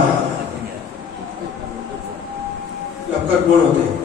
आपका गुण होते हैं।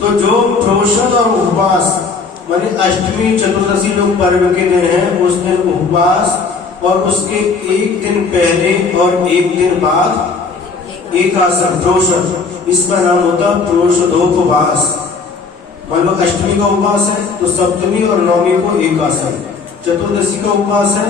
तो जो प्रोषध और उपवास माने अष्टमी चतुर्दशी लोग पर्व के दिन है, उस दिन उपवास और उसके एक दिन पहले और एक दिन बाद एकासन प्रोषध, इसका नाम होता प्रोषधोपवास। मान लो अष्टमी का उपवास है तो सप्तमी और नवमी को एकासन, चतुर्दशी का उपवास है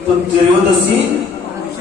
तो त्रयोदशी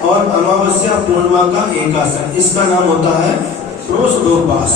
और अमावस्या पूर्णिमा का एकासन, इसका नाम होता है प्रोषधोपवास।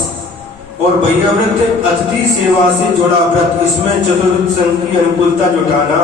और भैया व्रत अतिथि सेवा से जुड़ा व्रत, इसमें चतुर्थ संघ की अनुकूलता जुटाना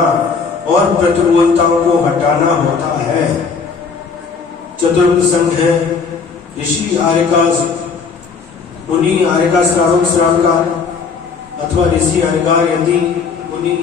और प्रतिकूलताओं को हटाना होता है। चतुर्थ संघ है ऋषि आर्यकास, मुनि आर्यकास कारक श्रावकार अथवा ऋषि आर्यकार यदि मुनि,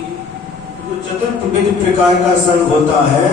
जो चतुर्थ प्रकार का संघ होता है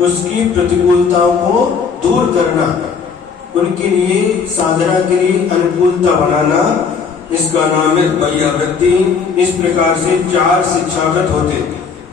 उसकी प्रतिकूलताओं को दूर करना, उनके लिए साधना के लिए अनुकूलता बनाना, इसका नाम है भैयावृत्ति। इस प्रकार से 4 शिक्षाव्रत होते।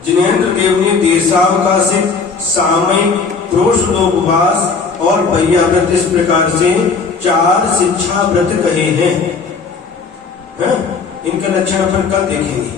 जिनेन्द्र देव ने देशावकाशिक, सामयिक, प्रोषधोपवास और भैयाव्रत इस प्रकार से 4 शिक्षा व्रत कहे हैं। इनका लक्षण अपन कल देखेंगे।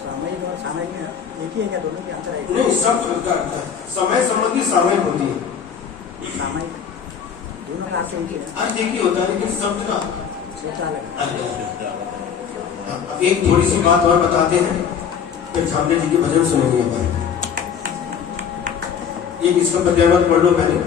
सामयिक और सामयिक एक ही है क्या? दोनों के अंतर है? नहीं, सब समय संबंधी सामयिक होती है। सामयिक दोनों का अर्थ एक ही है। अर्थ एक ही होता है लेकिन शब्द का अलग। अब एक थोड़ी सी बात और बताते हैं, फिर झामले जी के भजन सुनेंगे हमारे। एक इसका पद्यावत पढ़ लो पहले।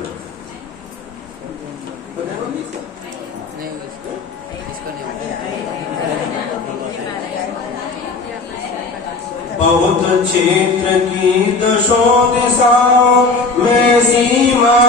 बहुत क्षेत्र की दशों दिशाओं में सीमा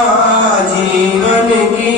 जीवन की,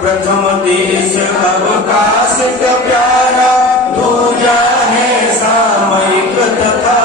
प्रथम देश अवकाश का प्यारा, दूजा है सामयिक तथा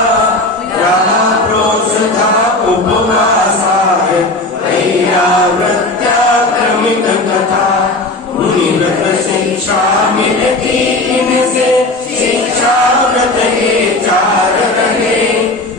रहा प्रोषधा उपवासा है भैयाव्रत्याक्रमिक कथा। मुनि व्रत शिक्षा मिलती इनसे, शिक्षा व्रत के 4 रहे।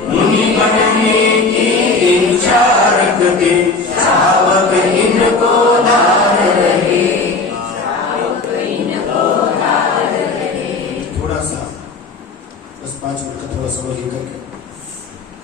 मुनि बनने की इच्छा रखते, सावक इनको धार रहे। थोड़ा सा बस 5 मिनट का थोड़ा समझ करके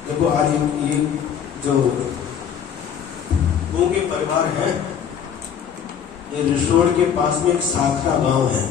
देखो। आज ये जो गूंगे परिवार है, ये रिसोड़ के पास में एक साखरा गांव है,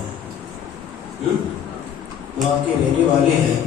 वहाँ के रहने वाले हैं।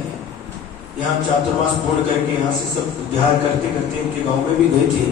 यहाँ चातुर्मास पूर्ण करके यहाँ से सब विहार करते करते इनके गांव में भी गए थे।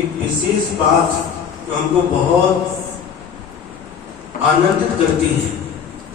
एक विशेष बात जो हमको बहुत आनंदित करती है,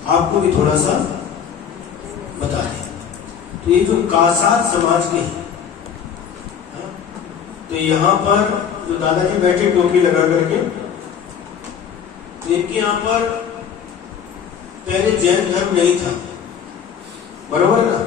आपको भी थोड़ा सा बता दें। तो ये जो कासार समाज के हैं, तो यहाँ पर जो दादाजी बैठे टोपी लगा करके, इनके यहाँ पर पहले जैन धर्म नहीं था, बरोबर ना?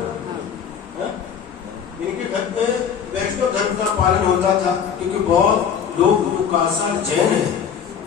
इनके घर में वैष्णव धर्म का पालन होता था, क्योंकि बहुत लोग जो कासार जैन है,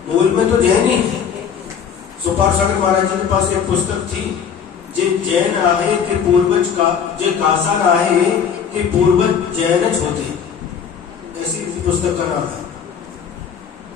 मूल में तो जैन ही है। सुपार सागर महाराज जी के पास एक पुस्तक थी, जे जैन आहे के पूर्वज का, जे कासार आहे के पूर्वज जैनच होते, ऐसी पुस्तक का नाम है,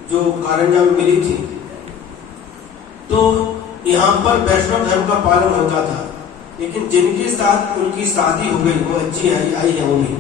जो कारंजा में मिली थी। तो यहाँ पर वैष्णव धर्म का पालन होता था, लेकिन जिनके साथ उनकी शादी हो गई वो अच्छी आई है उन्हीं,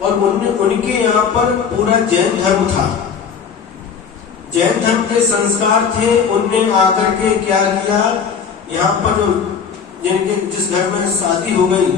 और उनके यहाँ पर पूरा जैन धर्म था। जैन धर्म के संस्कार थे। उनने आकर के क्या किया, यहाँ पर जिनके जिस घर में शादी हो गई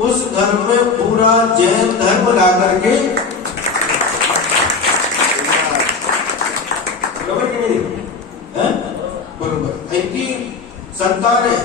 उस घर में पूरा जैन धर्म ला करके संतान है,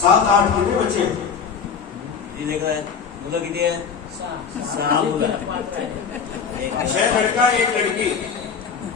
7-8 कितने बच्चे हैं? ये देख रहा है मुलं किती आहे? 6 मुलं. 6 लड़का 1 लड़की,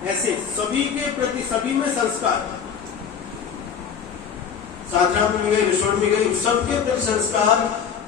ऐसे सभी के प्रति सभी में संस्कार, साधना में भी गई, रिसोर्ट में गई, सबके प्रति संस्कार.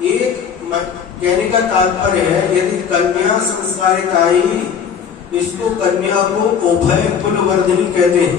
एक कहने का तात्पर्य है यदि कन्या संस्कारित आई, इसको कन्या को उभय कुल वर्धिनी कहते हैं.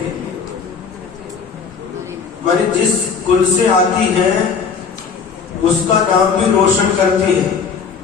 माने जिस कुल से आती है उसका नाम भी रोशन करती है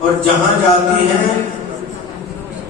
और जहां जाती है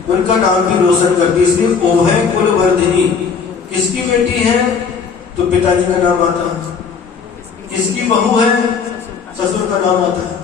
उनका नाम भी रोशन करती है. इसलिए उभय कुल वर्धिनी. किसकी बेटी है तो पिताजी का नाम आता है, किसकी बहू है ससुर का नाम आता है,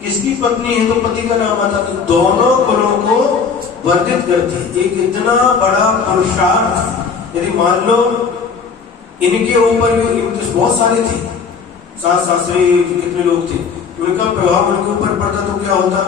किसकी पत्नी है तो पति का नाम आता है. तो दोनों कुलों को वर्धित करती है. एक इतना बड़ा पुरुषार्थ, यदि मान लो इनके ऊपर भी बहुत सारे थे, सास सासरे कितने लोग थे, उनका प्रभाव उनके ऊपर पड़ता तो क्या होता,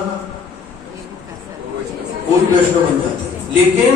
वो भी वैष्णव बन जाते. लेकिन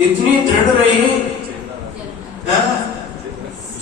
इतनी दृढ़ रही,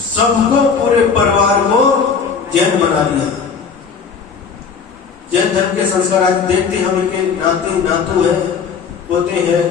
सबको पूरे परिवार को जैन बना दिया. जैन धर्म के संस्कार आज देखते हम, इनके नाते नातू है होते हैं,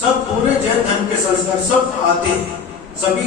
सब पूरे जैन धर्म के संस्कार सब आते हैं, सभी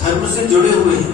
धर्म से जुड़े हुए हैं,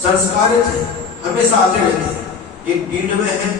संस्कारित है, हमेशा आते रहते हैं. एक बीड में है,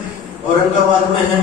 औरंगाबाद में है,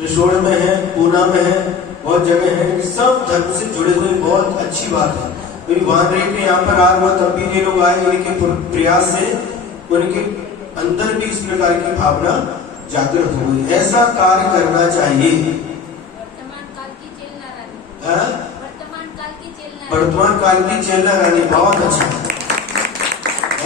रिसोड में है, पूना में है, बहुत जगह है, सब धर्म से जुड़े हुए. बहुत अच्छी बात है. वहां रह के यहाँ पर आज तब भी ये लोग आए, इनके प्रयास से उनके अंदर भी इस प्रकार की भावना जागृत हो गई. ऐसा कार्य करना चाहिए. वर्तमान काल की चेतना रानी. वर्तमान काल की चेतना रानी, बहुत अच्छा.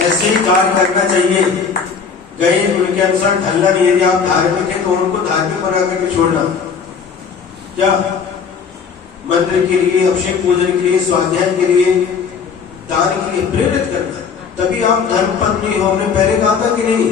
ऐसे ही कार्य करना चाहिए. गए उनके अनुसार ढलना नहीं. यदि आप धार्मिक है तो उनको धार्मिक बना करके छोड़ना. क्या मंत्र के लिए, अभिषेक पूजन के लिए, स्वाध्याय के लिए, दान के लिए प्रेरित करना, तभी आप धर्म पत्नी हो. हमने पहले कहा था कि नहीं,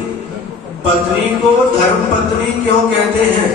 पत्नी को धर्म पत्नी क्यों कहते हैं?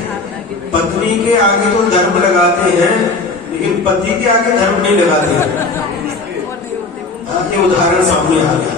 पत्नी के आगे तो धर्म लगाते हैं, लेकिन पति के आगे धर्म नहीं लगाते हैं. ये उदाहरण सामने आ गया.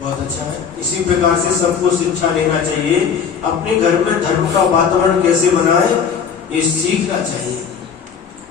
बहुत अच्छा है. इसी प्रकार से सबको शिक्षा लेना चाहिए. अपने घर में धर्म का वातावरण कैसे बनाए ये सीखना चाहिए.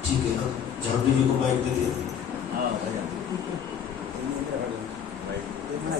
ठीक है, हम झांकी जी को माइक दे देते.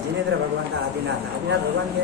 जिनेंद्र भगवान का आदिनाथ भगवान के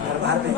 दरबार में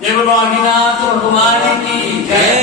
जय बोलो आदिनाथ भगवान की जय.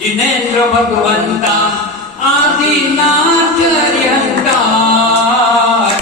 जिनेंद्र भगवंता आदिनाथ हरिहंता,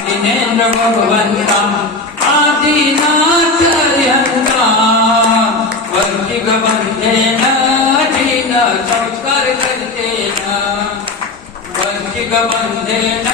जिनेंद्र भगवंता आदिनाथ हरिहंता. वर्तिक बंधेन दीन संस्कार करतेन, वर्तिक बंधेन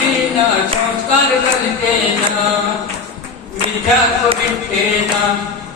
दीन संस्कार करतेन. मिथ्यात्ववित्तेन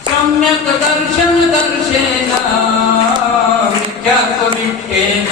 सम्यक दर्शन दर्शेन, मिथ्यात्ववित्तेन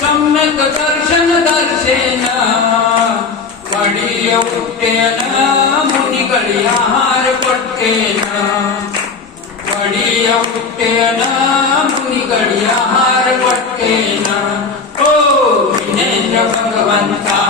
सम्यक दर्शन दर्शेन. मडीय उत्तेन मुनिगळ्याहार पट्टेन, मडीय उत्तेन मुनिगळ्याहार पट्टेन. ओ जिनेंद्र भगवंता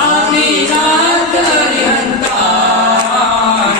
आदिनाथ हरिहंता,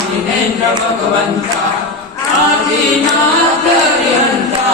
जिनेंद्र भगवंता आदिनाथ हरिहंता.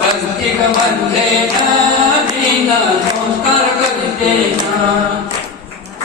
भक्तिक बंधेन दीन संस्कार करतेन,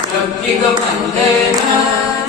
भक्तिक बंधेन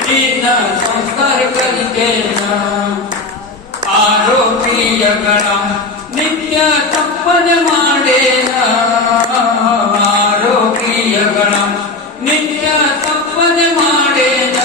दीन संस्कार करतेन. आरोपीय गण नित्य तपन माडेन, आरोपीय गण नित्य तपन माडेन.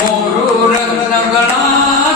मोरू रत्न गणा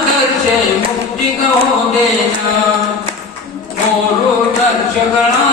दर्शे मुक्ति होदेन, मोरू दर्श गणा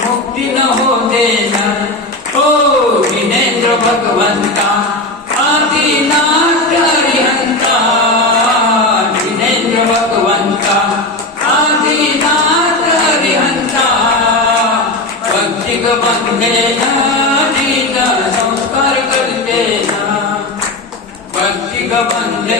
मुक्ति न होदेन. ओ जिनेंद्र भगवंता आदिनाथ हरिहंता, जिनेंद्र भगवंता आदिनाथ हरिहंता. भक्तिक बंधेन दीन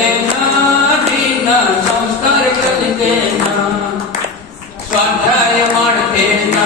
देना दीन संस्कार कर देना स्वाध्याय ಮಾಡ್ತೇನ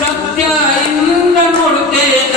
ಸತ್ಯ ಇಂದ ನೋಡ್ತೇನ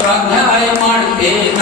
ಸ್ವಾಧ್ಯಾಯ ಮಾಡ್ತೇನ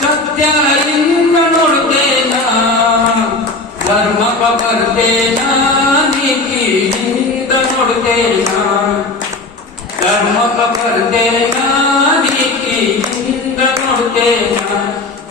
ಸತ್ಯ ಇಂದ ನೋಡ್ತೇನ ಧರ್ಮ ಬರ್ತೇನ ನೀತಿಯಿಂದ ನೋಡ್ತೇನ ಧರ್ಮ ಬರ್ತೇನ ನೀತಿಯಿಂದ ನೋಡ್ತೇನ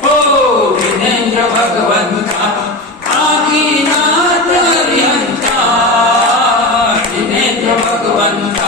ಓ ವಿನೇಂದ್ರ ಭಗವಂತ ಆದಿನಾಥ ಹರಿಹಂತ ವಿನೇಂದ್ರ ಭಗವಂತ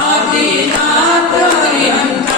ಆದಿನಾಥ ಹರಿಹಂತ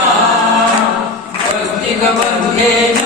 ಭಕ್ತಿಗ ಬಂಧೇನ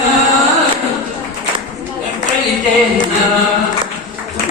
ಕಲಿತೇನ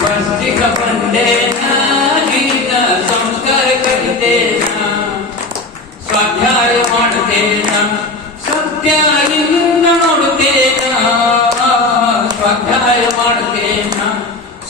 ಭಕ್ತಿಗ ಬಂಧೇನ ಗೀತ ಸಂಸ್ಕಾರ ಕಲಿತೇನ ಸ್ವಾಧ್ಯಾಯ ಮಾಡ್ತೇನ ಸತ್ಯ ಇಂದ ನೋಡ್ತೇನ ಸ್ವಾಧ್ಯಾಯ ಮಾಡ್ತೇನ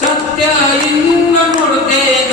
ಸತ್ಯ ಇಂದ ನೋಡ್ತೇನ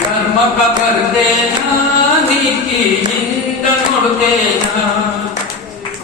ಧರ್ಮಕ ಬರ್ತೇನ ನೀತಿಯಿಂದ ನೋಡ್ತೇನ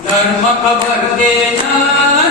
ಧರ್ಮಕ ಬರ್ತೇನ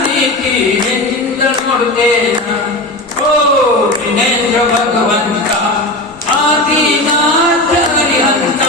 ನೀತಿಯಿಂದ ನೋಡ್ತೇನ ಓ ವಿನೇಂದ್ರ ಭಗವಂತ ಆದಿನಾಥ ಹರಿಹಂತ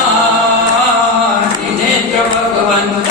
ವಿನೇಂದ್ರ ಭಗವಂತ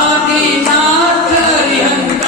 ಆದಿನಾಥ ಹರಿಹಂತ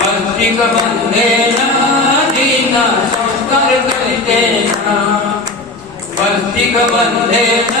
ಭಕ್ತಿಗ ಬಂಧೇನ ದೀನ ಸಂಸ್ಕಾರ ಕಲಿತೇನ ಭಕ್ತಿಗ ಬಂಧೇನ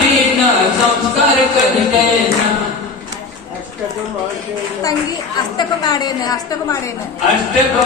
ದೀನ ಸಂಸ್ಕಾರ ಕಲಿತೇನ ತಂಗಿ ಅಷ್ಟಕ ಮಾಡೇನ ಅಷ್ಟಕ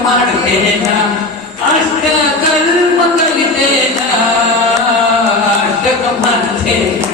ಮಾಡ್ತೇನ ಅಷ್ಟ ಕಲ್ಮ ಕಲಿತೇನ ಅಷ್ಟಕ ಮಾಡ್ತೇನ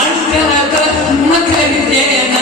ಅಷ್ಟ ಕರ್ಮ ಕಲಿತೇನ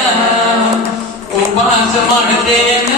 ಉಪವಾಸ ಮಾಡ್ತೇನ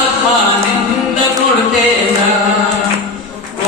ಆತ್ಮಾನಿಂದ ನೋಡ್ತೇನ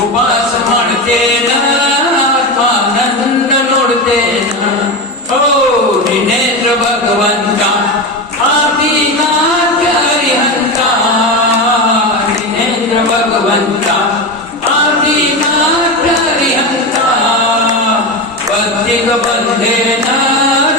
ಉಪವಾಸ ಮಾಡ್ತೇನ ಆತ್ಮಾನಂದ ನೋಡ್ತೇನ ಓ ವಿನೇಂದ್ರ ಭಗವಂತ ಆದಿನಾಥ ಹರಿಹಂತ ವಿನೇಂದ್ರ ಭಗವಂತ ಆದಿನಾಥ ಹರಿಹಂತ ಭಕ್ತಿಗ ಬಂಧೇನ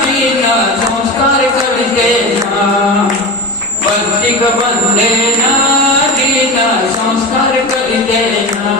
ದೀನ ಸಂಸ್ಕಾರ ಕಲಿತೇನ ಭಕ್ತಿಗ ಬಂಧೇನ दीन संस्कार कर देना।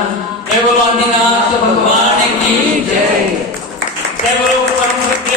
जय बोलो आदिनाथ भगवान की जय। जय बोलो परम सत्य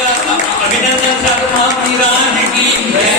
अभिनंदन शर्मा निरान की जय।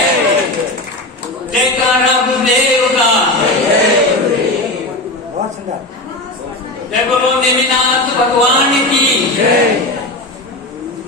जयकारा गुरुदेव का। बहुत सुंदर। जय बोलो नेमिनाथ भगवान की जय।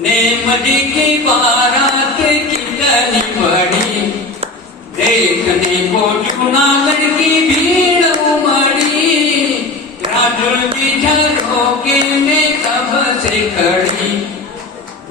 नेमदी की बारात कितनी बड़ी, देखने को जूनागढ़ की भीड़ उमड़ी। राजुल की झरोके में कब से खड़ी,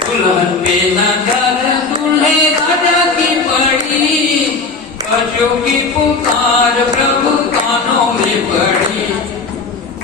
दुल्हन पे नजर दूल्हे राजा की पड़ी। बच्चों की पुकार प्रभु कानों में पड़ी,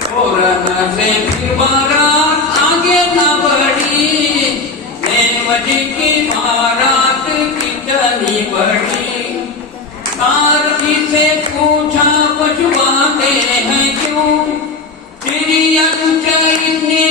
तोरण से फिर बारात आगे न बढ़ी। नेमदी की बारात कितनी बड़ी, सारथी से पूछा पछुआते हैं क्यों, चिड़ियन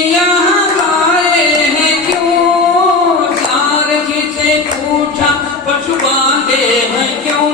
यहाँ आए हैं क्यों। सारथी से पूछा पछुआते हैं क्यों,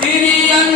चिड़ियन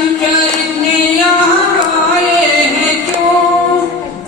यहाँ आए हैं क्यों।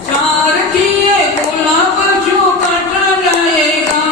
सारथी बोला पशु कट जाएगा,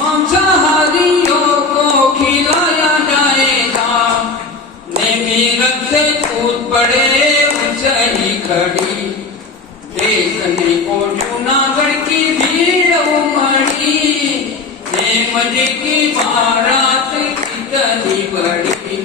मांसाहारियों को खिलाया जाएगा। मीरत से कूद पड़े सही खड़ी, देखने को जूनागढ़ की भीड़ उमड़ी। नेमदी की बारात कितनी बड़ी,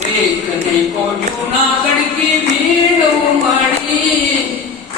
देखने को जूनागढ़ की भीड़ उमड़ी।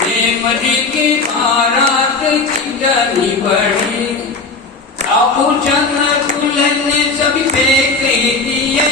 नेमदी की बारात कितनी बड़ी, आभूषण दुल्हन ने सभी फेंक दिए।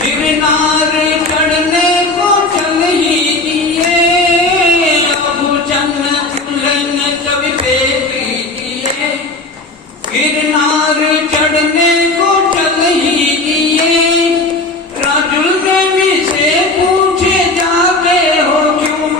गिरनार चढ़ने को चल ही दिए, आभूषण दुल्हन सभी फेंक दिए। गिरनार चढ़ने को चल ही दिए। राजुल देवी से पूछे जाते हो क्यों,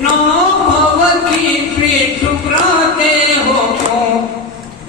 नौ भव की पीठ ठुकराते हो क्यों।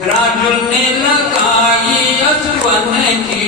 राजुल ने लगाई असवन की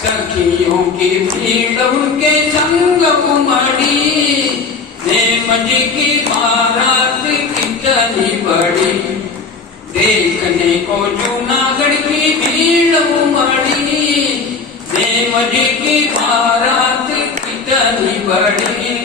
सखियों की भीड़ उनके संग उमड़ी, नेम जी की बारात कितनी बड़ी, देखने को जूनागढ़ की भीड़ उमड़ी, नेम जी की बारात कितनी बड़ी।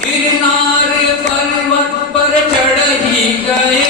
गिरनार पर्वत पर चढ़ ही गए,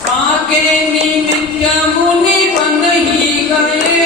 काके नित्य मुनि बन ही गए,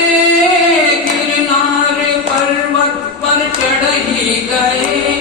गिरनार पर्वत पर चढ़ ही गए,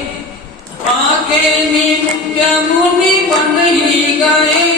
काके नित्य मुनि बन ही गए।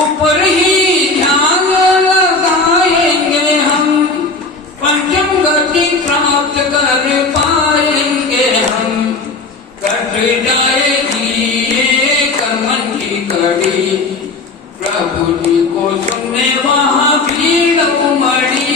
ऊपर ही ध्यान लगाएंगे हम, पंचम गति प्राप्त कर पाएंगे हम, कट जाएगी ये कर्मन की कड़ी, प्रभु जी को सुनने वहाँ भीड़ उमड़ी,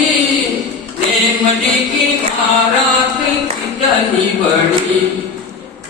नेम जी की बारात कितनी बड़ी,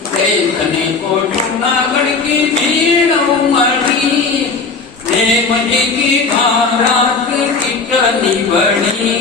देखने को जूनागढ़ की भीड़ उमड़ी, नेम जी की बारात कितनी बड़ी।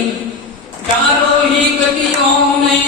चारों ही गतियों में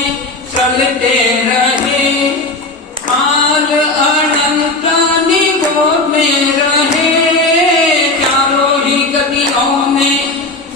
चलते रहे, काल अनंत निगोद में रहे, चारों ही गतियों में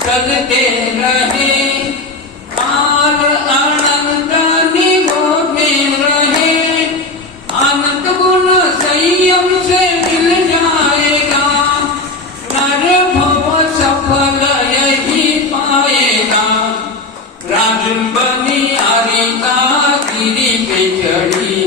चलते रहे, काल अनंत निगोद में रहे। अनंत गुण संयम से मिल जाएगा, नर भव सफल यही पाएगा। राजन बनी आरिका गिरी पे चढ़ी,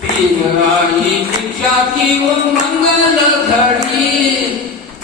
पीर आई दीक्षा की वो मंगल घड़ी,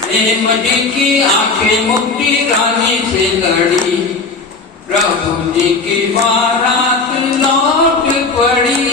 नेम जी की आंखें मुक्ति रानी से लड़ी, प्रभु जी की बारात लौट पड़ी,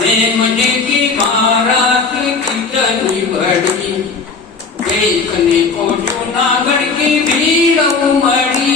नेम जी की बारात कितनी बड़ी, देखने को जूनागढ़ की भीड़ उमड़ी,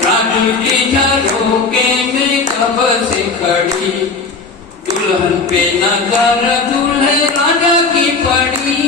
राजू जी झरोके में कब से खड़ी, दुल्हन पे नजर दूल्हे राजा की पड़ी,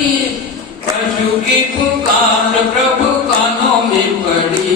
पशु की पुकार प्रभु कानों में पड़ी,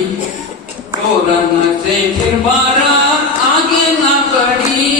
तोरण से फिर बारात आगे न बढ़ी,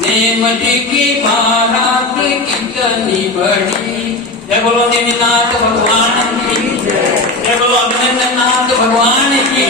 नेम जी की बारात कितनी बड़ी। जय बोलो नेमिनाथ भगवान की, जय बोलो अभिनंदन नाथ भगवान की,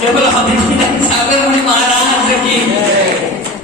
जय बोलो अभिनंदन सागर मुनि महाराज की,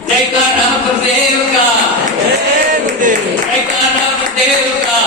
जयकारा गुरुदेव का, जयकारा गुरुदेव का।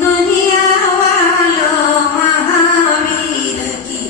दुनिया वालों महावीर की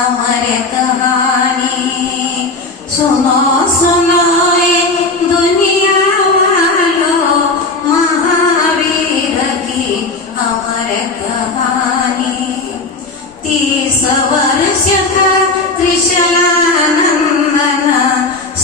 अमर कहानी सुनो सुनो ये दुनिया वालों महावीर की अमर कहानी। 30 वर्ष का त्रिशलानंदन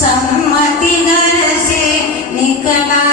सम्मति घर से निकला,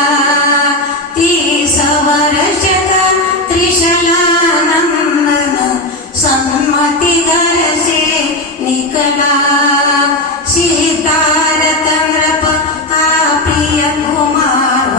30 वर्ष का त्रिशलानंदन सम्मति घर से निकला। सिद्धार्थनृप का प्रिय कुमार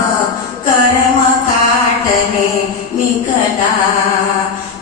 कर्म काटने निकला,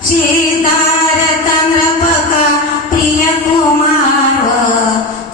सिद्धार्थनृप का प्रिय कुमार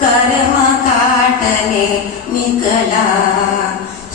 कर्म काटने निकला।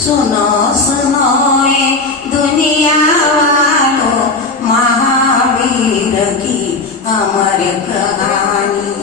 सुनो सुनो ये दुनिया वालों महावीर की अमर कहानी,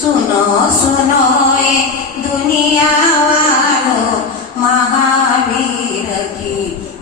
सुनो सुनो ये दुनिया वालों महावीर की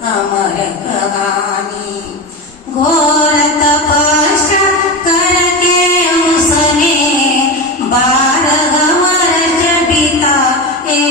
अमर कहानी। घोर तपस्या करके उसने 12 वर्ष बिताए,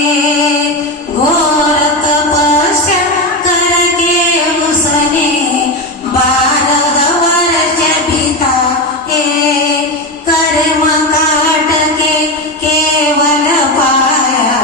घोर तपस्या करके उसने 12 वर्ष बिताए। कर्म काट के केवल पाया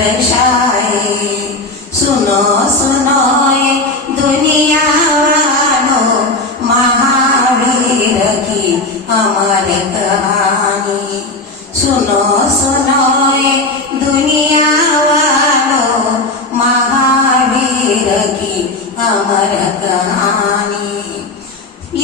बरसाए। सुनो सुनो ये दुनिया वालों, महावीर की अमर कहानी। सुनो सुनो ये दुनिया वालों, महावीर की अमर कहानी।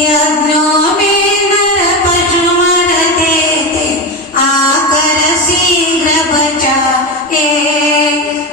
यज्ञों में नर पशु मरते थे, आकर शीघ्र बचाए।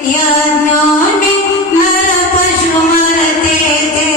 यज्ञों में नर पशु मरते थे,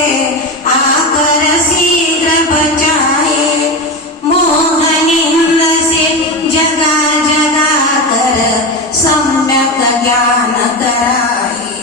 आकर शीघ्र बचाए। मोहनिंद से जगा जगा कर सम्यक ज्ञान कराए।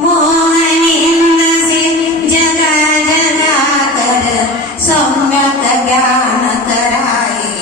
मोहनिंद से जगा जगा कर सम्यक ज्ञान कराए।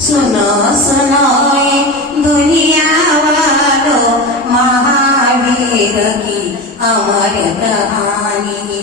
सुनो सुनो ये दुनिया वालों, महावीर की अमर कहानी।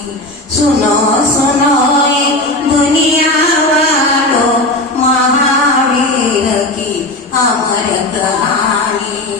सुनो सुनो ये दुनिया वालों, महावीर की अमर कहानी।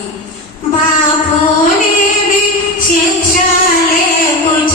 बापू ने भी शिक्षा ले कुछ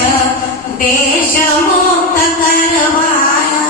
देश मुक्त करवाया।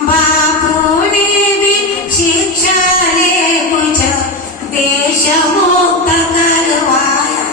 बापू ने भी शिक्षा ले कुछ देश मुक्त करवाया।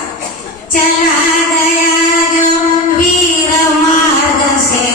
चला गया जो वीर मार्ग से,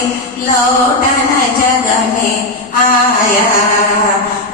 लौटन जग में आया।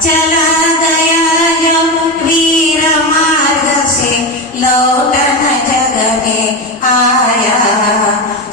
चला गया जो वीर मार्ग से, लौटन जग में आया।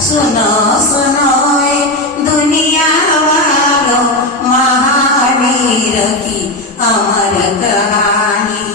सुनो सुनो ये दुनिया वालों, महावीर की अमर कहानी।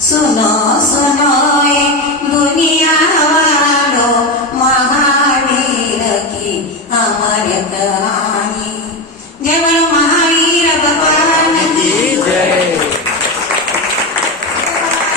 सुनो सुनो ये दुनिया वालों, महावीर की अमर कहानी। जय बोलो महावीर भगवान की जय।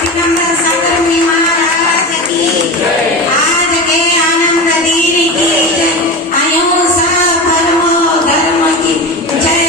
अभिनंदन सागर मुनि महाराज की जय। आज के आनंद दीन की जय। अहिंसा परमो धर्म की जय।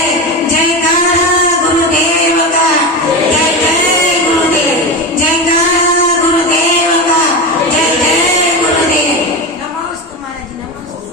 जयकारा गुरुदेव का, जय जय गुरुदेव। जयकारा गुरुदेव का, जय जय गुरुदेव। नमस्ते महाराज, नमस्ते।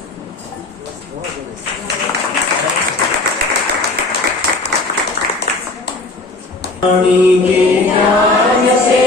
वाणी के ज्ञान से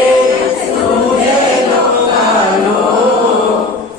तुझे लोकालो,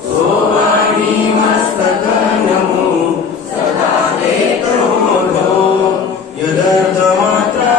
सो वाणी मस्तक नमो सदा देतो लो। यदर्थमात्रा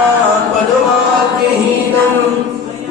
पदवाक्यहीनं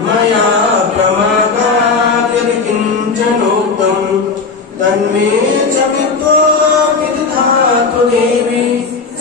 मया प्रमादात् यत्किञ्चनोक्तं, तन्मे च विद्वो विदधातु देवी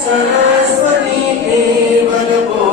सरस्वती केवलबोधितब्धिं।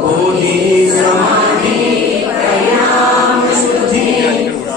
बोधि समाधि प्रज्ञान शुद्धि,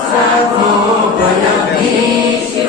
साधनोपलब्धि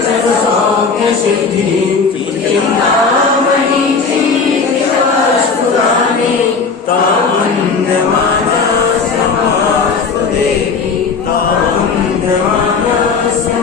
सर्वसौख्य सिद्धि। चिन्तामणि चिन्तितवस्तुराणि, तामन्यमानस्य ममास्तु देवी। तामन्यमानस्य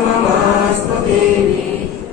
ममास्तु देवी।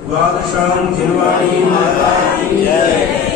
द्वादशां जिनवाणी माता की जय।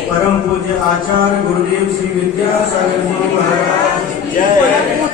परम पूज्य आचार्य गुरुदेव श्री विद्यासागर जी महाराज की जय।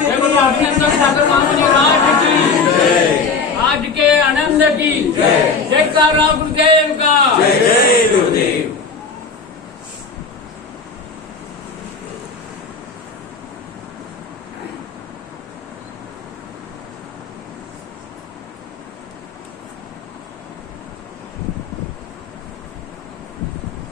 जय बोलो अभिनंदन सागर महामुनि महाराज की जय। आज के आनंद की जय। जयकारा गुरुदेव का, जय जय गुरुदेव।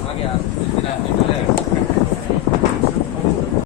आ गया